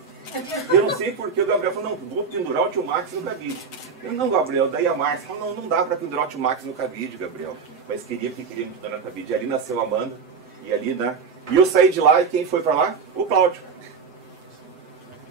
Eu não sei porque o Gabriel falou, não, vou pendurar o tio Max no cabide. Eu, não, Gabriel, daí a Márcia falou, não dá para pendurar o tio Max no cabide, Gabriel. Mas queria me pendurar no cabide. E ali nasceu a Amanda, e ali, né? E eu saí de lá, e quem foi para lá? O Cláudio.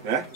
Né?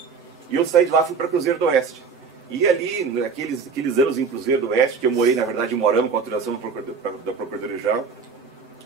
E eu saí de lá, fui para Cruzeiro do Oeste. E ali, naqueles anos em Cruzeiro do Oeste, que eu morei, na verdade, em Moarama, com a autorização da Procuradoria-Geral,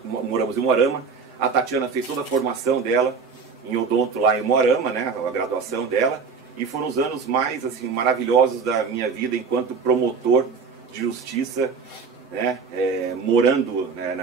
moramos em Moarama. A Tatiana fez toda a formação dela em odonto lá em Moarama, né, a graduação dela, e foram os anos mais assim, maravilhosos da minha vida enquanto promotor de justiça, né, morando, né,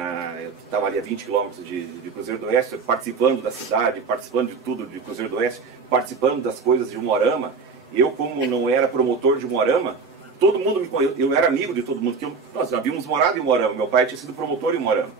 eu estava ali a 20 quilômetros de Cruzeiro do Oeste, participando da cidade, participando de tudo de Cruzeiro do Oeste, participando das coisas de Moarama. Eu, como não era promotor de Moarama, todo mundo me conhecia, eu era amigo de todo mundo, que nós já havíamos morado em Moarama, meu pai tinha sido promotor em Moarama.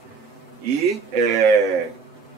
E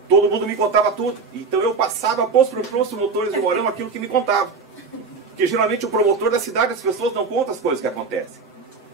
todo mundo me contava tudo. Então eu passava para os promotores de Moarama aquilo que me contavam. Porque geralmente o promotor da cidade, as pessoas não contam as coisas que acontecem.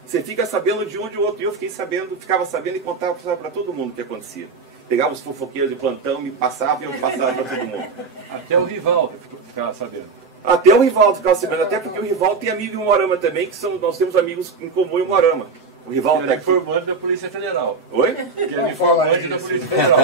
Você fica sabendo de um de outro. E eu ficava sabendo e contava para todo mundo o que acontecia. Pegava os fofoqueiros de plantão, me passava e eu passava para todo mundo. Até o Rivaldo ficava sabendo. Até o Rivaldo ficava sabendo. Até porque o Rivaldo tem amigo em Moarama também, que nós temos amigos em comum em Moarama. O Rivaldo é informante da Polícia Federal. Oi? Que é informante da Polícia Federal.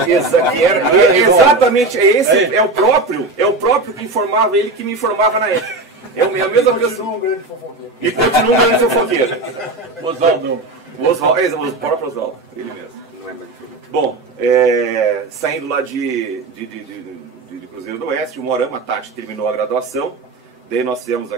Exatamente, esse é o próprio que informava ele, que me informava na época. É a mesma pessoa. Um grande fofoqueiro. E continua um grande fofoqueiro. Oswaldo. O próprio Oswaldo, ele mesmo. Bom, saindo lá de Cruzeiro do Oeste, o Moarama, a Tati terminou a graduação. Daí nós fizemos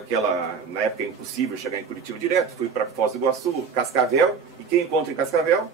na época impossível chegar em Curitiba direto, fui para Foz do Iguaçu, Cascavel, e quem encontra em Cascavel?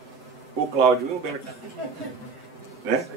O Cláudio e o Humberto. Né?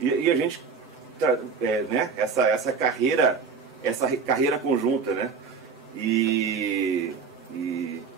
E a gente, né? essa carreira conjunta, né? E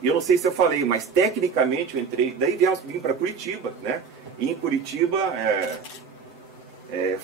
eu não sei se eu falei, mas tecnicamente eu entrei, daí vim para Curitiba, né? E em Curitiba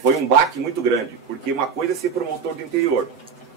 foi um baque muito grande, porque uma coisa é ser promotor do interior,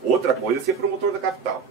outra coisa é ser promotor da capital.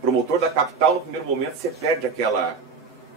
Promotor da capital, no primeiro momento, você perde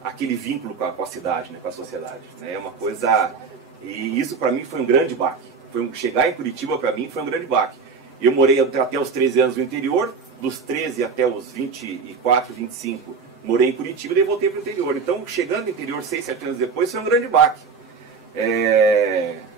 aquele vínculo com a cidade, né, com a sociedade. Né? É uma coisa... E isso para mim foi um grande baque. Chegar em Curitiba para mim foi um grande baque. Eu morei até os 13 anos no interior, dos 13 até os 24, 25, morei em Curitiba e daí voltei para o interior. Então, chegando no interior 6, 7 anos depois, foi um grande baque.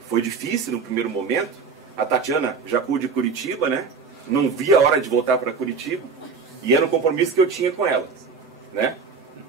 Foi difícil no primeiro momento. A Tatiana Jacu de Curitiba, né? Não via a hora de voltar para Curitiba. E era um compromisso que eu tinha com ela. Né?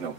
Não,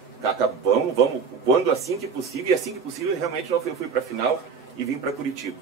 vamos, quando assim que possível. E assim que possível, realmente eu fui para a final e vim para Curitiba.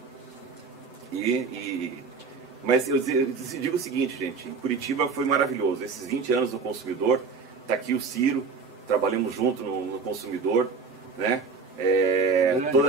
Mas eu digo o seguinte, gente. Em Curitiba foi maravilhoso. Esses 20 anos no Consumidor. Está aqui o Ciro. Trabalhamos junto no Consumidor. Né?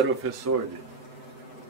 Professor de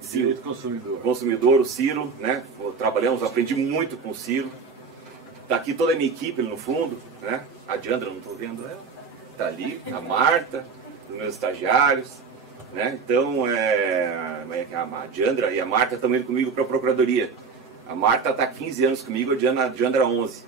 Direito Consumidor. Consumidor, o Ciro, né? Trabalhamos, aprendi muito com o Ciro. Está aqui toda a minha equipe ali no fundo, né? A Diandra, não estou vendo ela. Está ali, a Marta, os meus estagiários, né? Então, a Diandra e a Marta estão indo comigo para a Procuradoria. A Marta está há 15 anos comigo, a Diandra 11.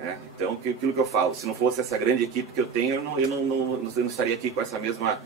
Né? Então, aquilo que eu falo, se não fosse essa grande equipe que eu tenho, eu não estaria aqui com essa mesma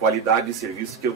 qualidade de serviço que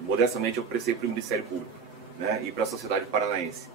modestamente eu prestei para o Ministério Público, né, e para a sociedade paranaense.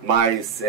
Mas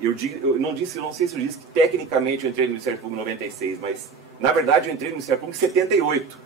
eu não sei se eu disse que tecnicamente eu entrei no Ministério Público em 96, mas na verdade eu entrei no Ministério Público em 78.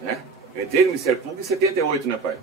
Né? Eu entrei no Ministério Público em 78, né, pai?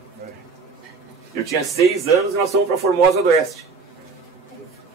Eu tinha 6 anos e nós fomos para Formosa do Oeste,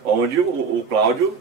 onde o Cláudio,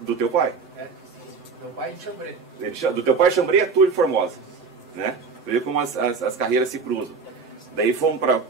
do teu pai. Meu pai de Xambrê. Do teu pai Xambrê é tu de Formosa. Né? Você vê como as carreiras se cruzam. Daí fomos para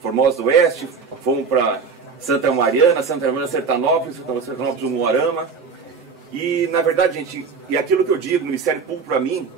Formosa do Oeste, fomos para Santa Mariana, Sertanópolis, Umuarama. E, na verdade, gente, e aquilo que eu digo, o Ministério Público, para mim,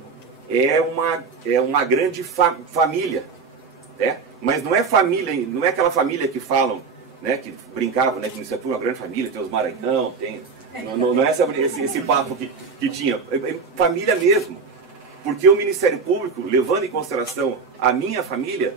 é uma grande família. Né? Mas não é família, não é aquela família que falam, né, que brincavam, né, que o Ministério Público é uma grande família, tem os Maranhão, tem... Não é esse papo que tinha. É família mesmo. Porque o Ministério Público, levando em consideração a minha família,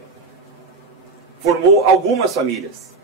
formou algumas famílias.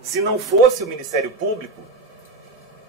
Se não fosse o Ministério Público,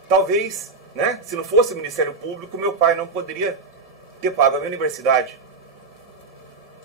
talvez, né, se não fosse o Ministério Público, meu pai não poderia ter pago a minha universidade.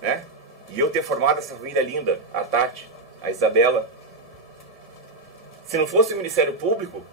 Né? E eu ter formado essa família linda, a Tati, a Isabela. Se não fosse o Ministério Público,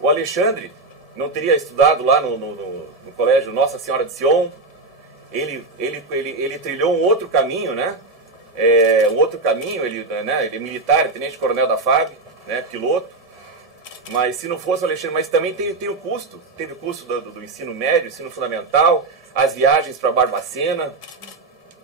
o Alexandre não teria estudado lá no colégio Nossa Senhora de Sion. Ele trilhou um outro caminho, né? Um outro caminho, ele é militar, tenente-coronel da FAB, né? Piloto. Mas se não fosse o Alexandre, mas também tem o custo. Teve o custo do ensino médio, ensino fundamental, as viagens para Barbacena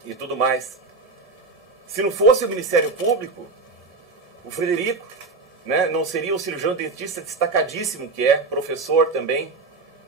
e tudo mais. Se não fosse o Ministério Público, o Frederico, né, não seria um cirurgião dentista destacadíssimo que é, professor também,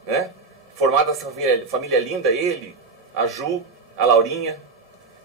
né, formado essa família linda, ele, a Ju, a Laurinha.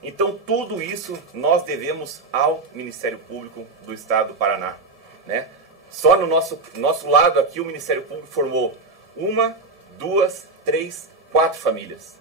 Então tudo isso nós devemos ao Ministério Público do Estado do Paraná. Né? Só no nosso lado aqui o Ministério Público formou 1, 2, 3, 4 famílias.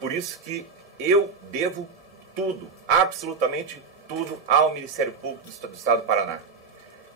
Por isso que eu devo tudo, absolutamente tudo ao Ministério Público do Estado do Paraná.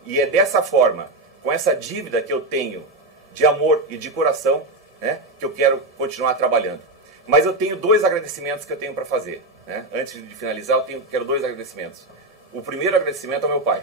E é dessa forma, com essa dívida que eu tenho de amor e de coração, né, que eu quero continuar trabalhando. Mas eu tenho 2 agradecimentos que eu tenho para fazer. Né? Antes de finalizar, quero 2 agradecimentos. O primeiro agradecimento ao meu pai.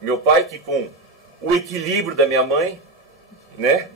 Meu pai que, com o equilíbrio da minha mãe, né,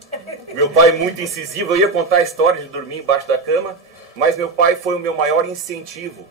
meu pai muito incisivo, eu ia contar a história de dormir embaixo da cama, mas meu pai foi o meu maior incentivo.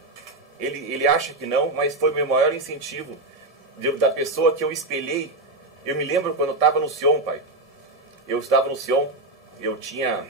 Ele acha que não, mas foi o meu maior incentivo da pessoa que eu espelhei. Eu me lembro quando eu estava no Sion, pai. Eu estava no Sion, eu tinha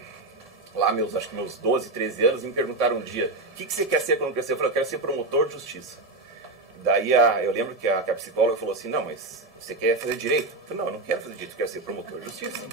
lá acho que meus 12, 13 anos, e me perguntaram um dia, o que você quer ser quando crescer? Eu falei, eu quero ser promotor de justiça. Daí eu lembro que a psicóloga falou assim, não, mas você quer fazer direito? Eu falei, não, eu não quero fazer direito, eu quero ser promotor de justiça.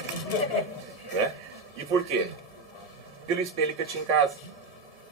Né? E por quê? Pelo espelho que eu tinha em casa.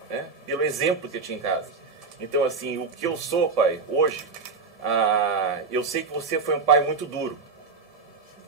Né? Pelo exemplo que eu tinha em casa. Então, assim, o que eu sou, pai, hoje, eu sei que você foi um pai muito duro,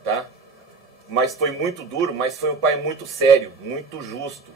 tá? Mas foi muito duro, mas foi um pai muito sério, muito justo.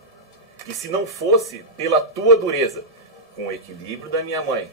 E se não fosse pela tua dureza, com o equilíbrio da minha mãe,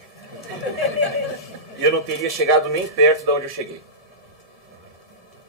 eu não teria chegado nem perto de onde eu cheguei.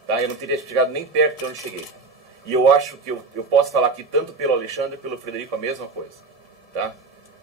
Tá? Eu não teria chegado nem perto de onde eu cheguei. E eu acho que eu posso falar aqui tanto pelo Alexandre e pelo Frederico a mesma coisa. Tá?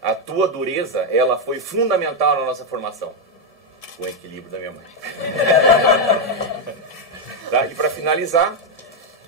A tua dureza, ela foi fundamental na nossa formação. Com o equilíbrio da minha mãe. Tá? E para finalizar,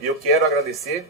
eu quero agradecer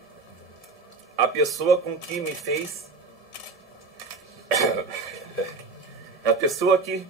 a pessoa com que me fez... a pessoa que,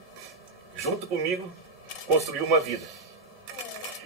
junto comigo, construiu uma vida.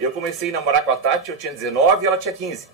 Eu comecei a namorar com a Tati, eu tinha 19 e ela tinha 15.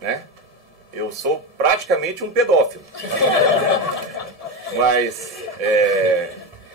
Né? Eu sou praticamente um pedófilo.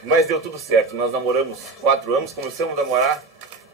Mas deu tudo certo. Nós namoramos 4 anos, começamos a namorar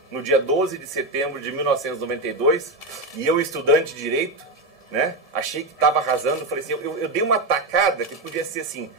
no dia 12 de setembro de 1992. E eu, estudante de Direito, né, achei que estava arrasando. Falei assim, eu dei uma tacada que podia ser assim,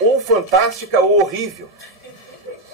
ou fantástica ou horrível.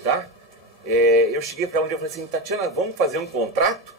Tá? Eu cheguei para ela um dia e falei assim, Tatiana, vamos fazer um contrato?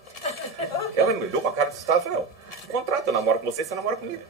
Ela me olhou com a cara assustada e falou, não, contrato, eu namoro com você, você namora comigo.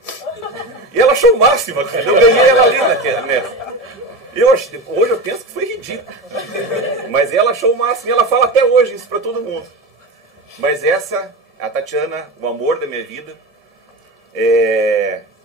E ela achou o máximo, eu ganhei ela ali nessa. Hoje eu penso que foi ridículo. Mas ela achou o máximo e ela fala até hoje isso para todo mundo. Mas essa, a Tatiana, o amor da minha vida,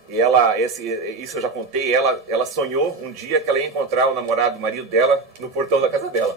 isso eu já contei, ela sonhou um dia que ela ia encontrar o namorado, o marido dela, no portão da casa dela.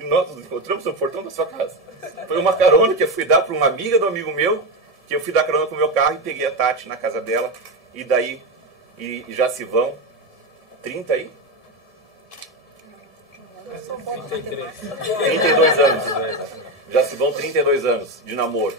E nós nos encontramos no portão da sua casa. Foi uma carona que eu fui dar para uma amiga do amigo meu, que eu fui dar carona com o meu carro e peguei a Tati na casa dela. E daí, já se vão 30 aí? 32 anos. Já se vão 32 anos de namoro.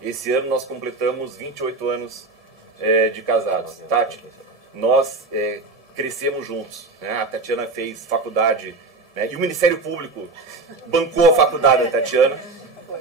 Esse ano nós completamos 28 anos de casados. Tati, nós crescemos juntos. Né? A Tatiana fez faculdade, né? E o Ministério Público bancou a faculdade da Tatiana.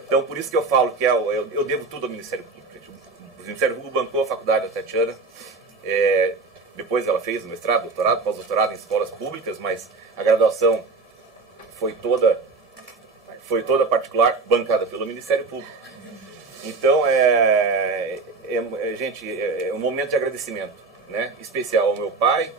Então por isso que eu falo que eu devo tudo ao Ministério Público. O Ministério Público bancou a faculdade da Tatiana. Depois ela fez o mestrado, doutorado, pós-doutorado em escolas públicas, mas a graduação foi toda particular, bancada pelo Ministério Público. Então, gente, é um momento de agradecimento, né? Especial ao meu pai,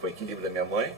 foi equilíbrio da minha mãe,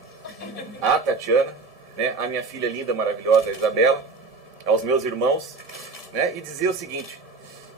à Tatiana, né? A minha filha linda, maravilhosa, a Isabela, aos meus irmãos, né? E dizer o seguinte,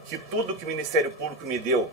que tudo que o Ministério Público me deu,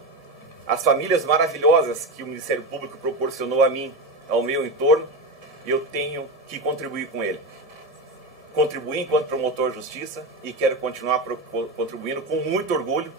as famílias maravilhosas que o Ministério Público proporcionou a mim, ao meu entorno, eu tenho que contribuir com ele. Contribuir enquanto promotor de justiça e quero continuar contribuindo com muito orgulho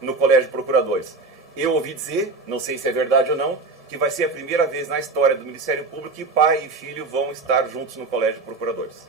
no Colégio de Procuradores. Eu ouvi dizer, não sei se é verdade ou não, que vai ser a primeira vez na história do Ministério Público que pai e filho vão estar juntos no Colégio de Procuradores.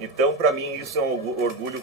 Então, para mim, isso é um orgulho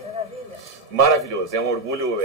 maravilhoso. É um orgulho,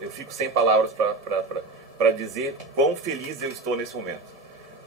eu fico sem palavras para dizer quão feliz eu estou nesse momento.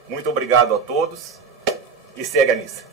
Muito obrigado a todos e segue a missa.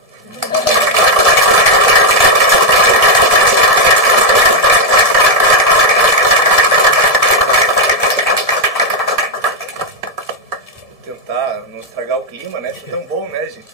Tentar não estragar o clima, né? Foi tão bom, né, gente?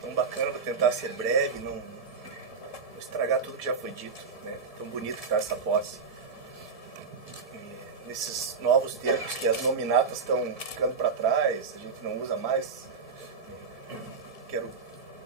Tão bacana, vou tentar ser breve, não estragar tudo que já foi dito, né? Tão bonito que está essa posse. E nesses novos tempos que as nominatas estão ficando para trás, a gente não usa mais, quero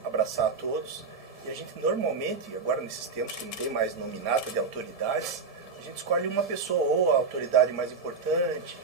abraçar a todos. E a gente normalmente, agora nesses tempos que não tem mais nominata de autoridades, a gente escolhe uma pessoa, ou a autoridade mais importante,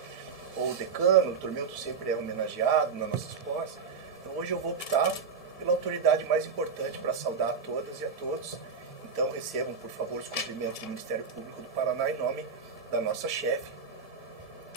ou o decano, o Dr. Milton sempre é homenageado nas nossas posses. Então hoje eu vou optar pela autoridade mais importante para saudar a todas e a todos. Então recebam, por favor, os cumprimentos do Ministério Público do Paraná em nome da nossa chefe,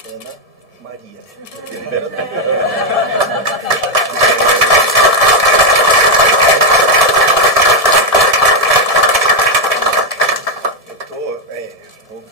Ana Maria.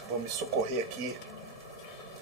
Vou me socorrer aqui.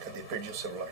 Cadê? Perdi o celular.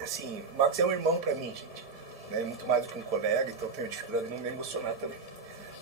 Assim, o Max é um irmão para mim, gente. Né? Muito mais do que um colega, então eu tenho dificuldade de não me emocionar também.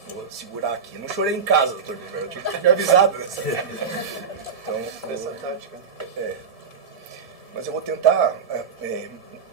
Vou segurar aqui. Não chorei em casa, doutor Guilherme. Eu tive que ter avisado dessa. Então, essa tática. Mas eu vou tentar,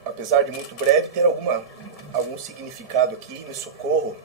apesar de muito breve, ter algum significado aqui. Me socorro,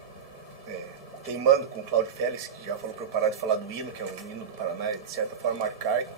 teimando com o Cláudio Félix, que já falou para eu parar de falar do hino, que é um hino do Paraná, de certa forma arcaico.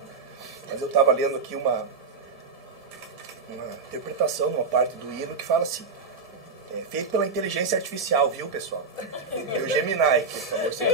Mas eu estava lendo aqui uma interpretação numa parte do hino que fala assim, feito pela inteligência artificial, viu, pessoal? E o Gemini, que falou assim,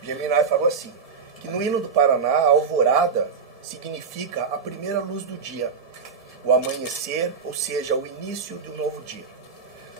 o Gemini falou assim, que no hino do Paraná, a alvorada significa a primeira luz do dia, o amanhecer, ou seja, o início de um novo dia.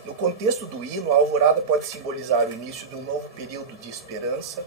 No contexto do hino, a alvorada pode simbolizar o início de um novo período de esperança,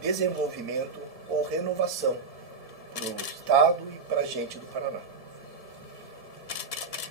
desenvolvimento ou renovação para o Estado e para a gente do Paraná.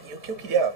E o que eu queria,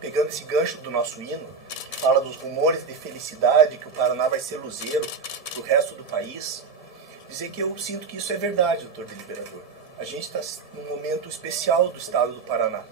pegando esse gancho do nosso hino, que fala dos rumores de felicidade, que o Paraná vai ser luzeiro para o resto do país, dizer que eu sinto que isso é verdade, doutor deliberador. A gente está num momento especial do Estado do Paraná.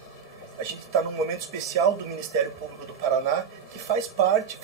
A gente está num momento especial do Ministério Público do Paraná, que faz parte,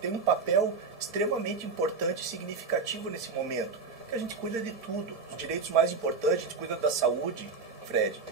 tem um papel extremamente importante e significativo nesse momento. Porque a gente cuida de tudo. Os direitos mais importantes, a gente cuida da saúde, Fred.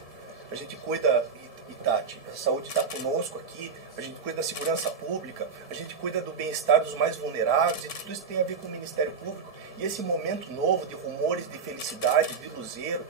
A gente cuida, e Tati, a saúde está conosco aqui. A gente cuida da segurança pública. A gente cuida do bem-estar dos mais vulneráveis. E tudo isso tem a ver com o Ministério Público. E esse momento novo de rumores de felicidade, de luzeiro,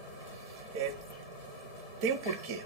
tem um porquê.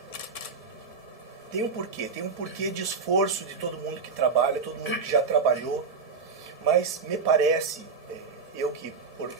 Tem um porquê de esforço de todo mundo que trabalha, todo mundo que já trabalhou, mas me parece, eu que por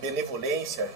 benevolência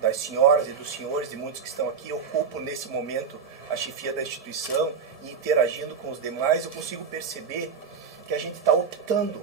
das senhoras e dos senhores e muitos que estão aqui, ocupo nesse momento a chefia da instituição e interagindo com os demais, eu consigo perceber que a gente está optando,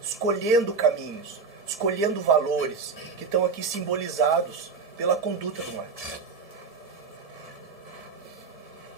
escolhendo caminhos, escolhendo valores que estão aqui simbolizados pela conduta do Max.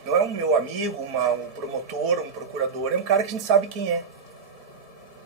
Não é um meu amigo, um promotor, um procurador, é um cara que a gente sabe quem é.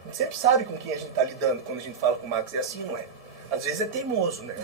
A gente sempre sabe com quem a gente está lidando quando a gente fala com o Max. É assim, não é? Às vezes é teimoso, né?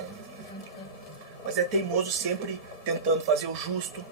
Mas é teimoso sempre tentando fazer o justo,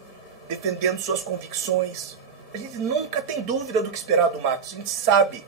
defendendo suas convicções. A gente nunca tem dúvida do que esperar do Max. A gente sabe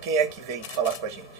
quem é que vem falar com a gente.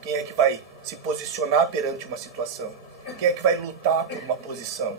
Quem é que vai se posicionar perante uma situação. Quem é que vai lutar por uma posição.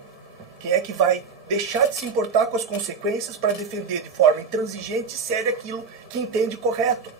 Quem é que vai deixar de se importar com as consequências para defender de forma intransigente e séria aquilo que entende correto.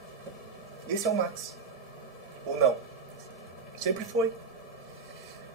Esse é o Max. Ou não? Sempre foi.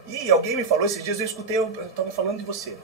E alguém me falou, esses dias eu escutei, eu estava falando de você.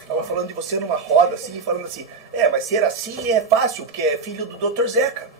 Estava falando de você numa roda, assim, falando assim, mas ser assim é fácil, porque é filho do Dr. Zeca.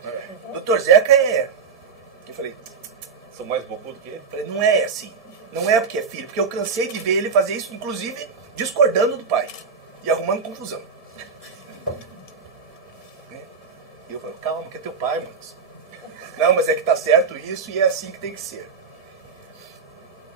O Dr. Zeca é... Eu falei... Sou mais bocudo que ele? Eu falei, não é assim. Não é porque é filho, porque eu cansei de ver ele fazer isso, inclusive discordando do pai. E arrumando confusão. E eu falo, calma, que é teu pai, Max. Não, mas é que tá certo isso e é assim que tem que ser.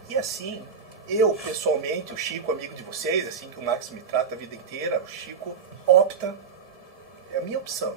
E assim, eu pessoalmente, o Chico, amigo de vocês, assim que o Max me trata a vida inteira, o Chico opta, é a minha opção,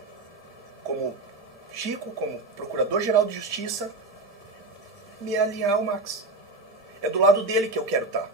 como Chico, como Procurador-Geral de Justiça, me alinhar ao Max. É do lado dele que eu quero estar.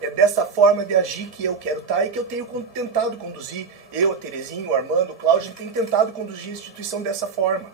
É dessa forma de agir que eu quero estar e que eu tenho tentado conduzir. Eu, a Terezinha, o Armando, o Cláudio, a gente tem tentado conduzir a instituição dessa forma.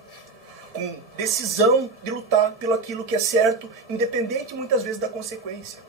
Com decisão de lutar pelo aquilo que é certo, independente muitas vezes da consequência.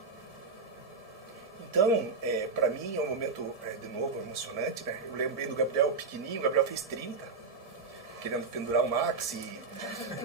Então, para mim é um momento, de novo, emocionante, né? Eu lembro bem do Gabriel pequenininho, o Gabriel fez 30, querendo pendurar o Max, e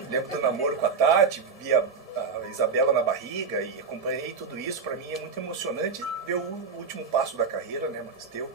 lembro do namoro com a Tati, via a Isabela na barriga e acompanhei tudo isso. Para mim é muito emocionante ver o último passo da carreira, né, Max, teu,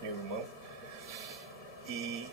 meu irmão. E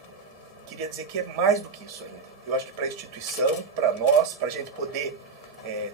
queria dizer que é mais do que isso ainda. Eu acho que para a instituição, para nós, para a gente poder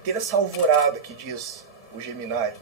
ter essa alvorada que diz o Gemini,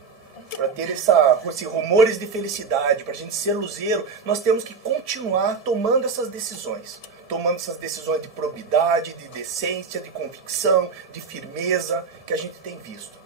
para ter esse rumores de felicidade, para a gente ser luzeiro, nós temos que continuar tomando essas decisões. Tomando essas decisões de probidade, de decência, de convicção, de firmeza, que a gente tem visto.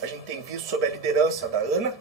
A gente tem visto sob a liderança da Ana,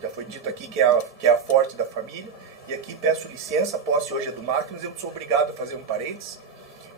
já foi dito aqui que é a forte da família, e aqui peço licença, a posse hoje é do Max, mas eu sou obrigado a fazer um parênteses,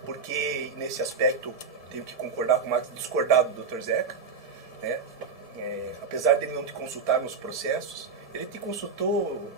porque nesse aspecto tenho que concordar com o Max, discordar do Dr. Zeca, né? Apesar dele não te consultar nos processos, ele te consultou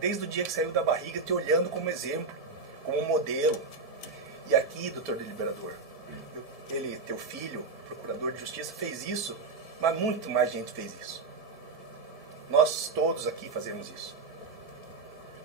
desde o dia que saiu da barriga, te olhando como exemplo, como modelo. E aqui, doutor deliberador, ele, teu filho, procurador de justiça, fez isso, mas muito mais gente fez isso. Nós todos aqui fazemos isso.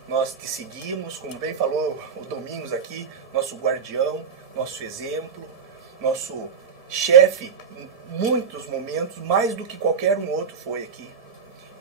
Nós te seguimos, como bem falou o Domingos aqui, nosso guardião, nosso exemplo, nosso chefe em muitos momentos, mais do que qualquer um outro foi aqui.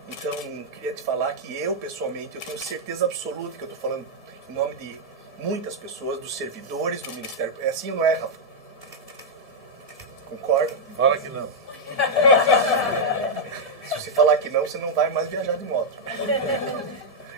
Então, queria te falar que eu, pessoalmente, eu tenho certeza absoluta que eu estou falando em nome de muitas pessoas, dos servidores do Ministério. É assim ou não é, Rafa? Concorda? Fala que não. Se você falar que não, você não vai mais viajar de moto.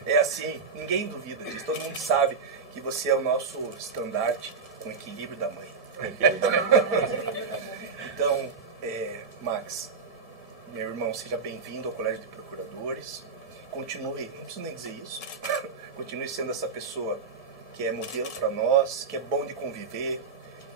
É assim, ninguém duvida disso. Todo mundo sabe que você é o nosso estandarte com o equilíbrio da mãe. Então, Max, meu irmão, seja bem-vindo ao Colégio de Procuradores. Continue, não preciso nem dizer isso, continue sendo essa pessoa que é modelo para nós, que é bom de conviver,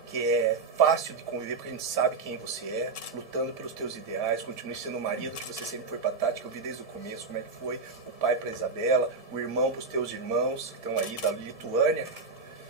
que é fácil de conviver porque a gente sabe quem você é, lutando pelos teus ideais. Continue sendo o marido que você sempre foi para a Tati, que eu vi desde o começo como é que foi, o pai para a Isabela, o irmão para os teus irmãos que estão aí da Lituânia,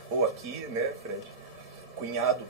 ou aqui, né, Fred? Cunhado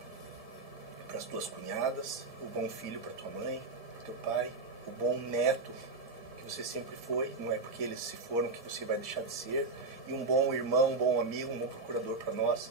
para as tuas cunhadas, o bom filho para tua mãe, teu pai, o bom neto que você sempre foi, não é porque eles se foram que você vai deixar de ser, e um bom irmão, um bom amigo, um bom procurador para nós.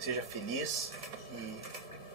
Seja feliz e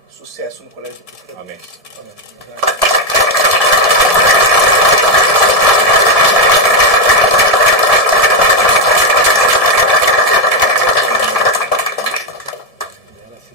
sucesso no Colégio de Procuradores. Amém.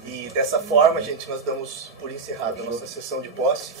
E dessa forma, gente, nós damos por encerrada a nossa sessão de posse.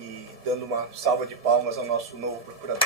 e dando uma salva de palmas ao nosso novo procurador.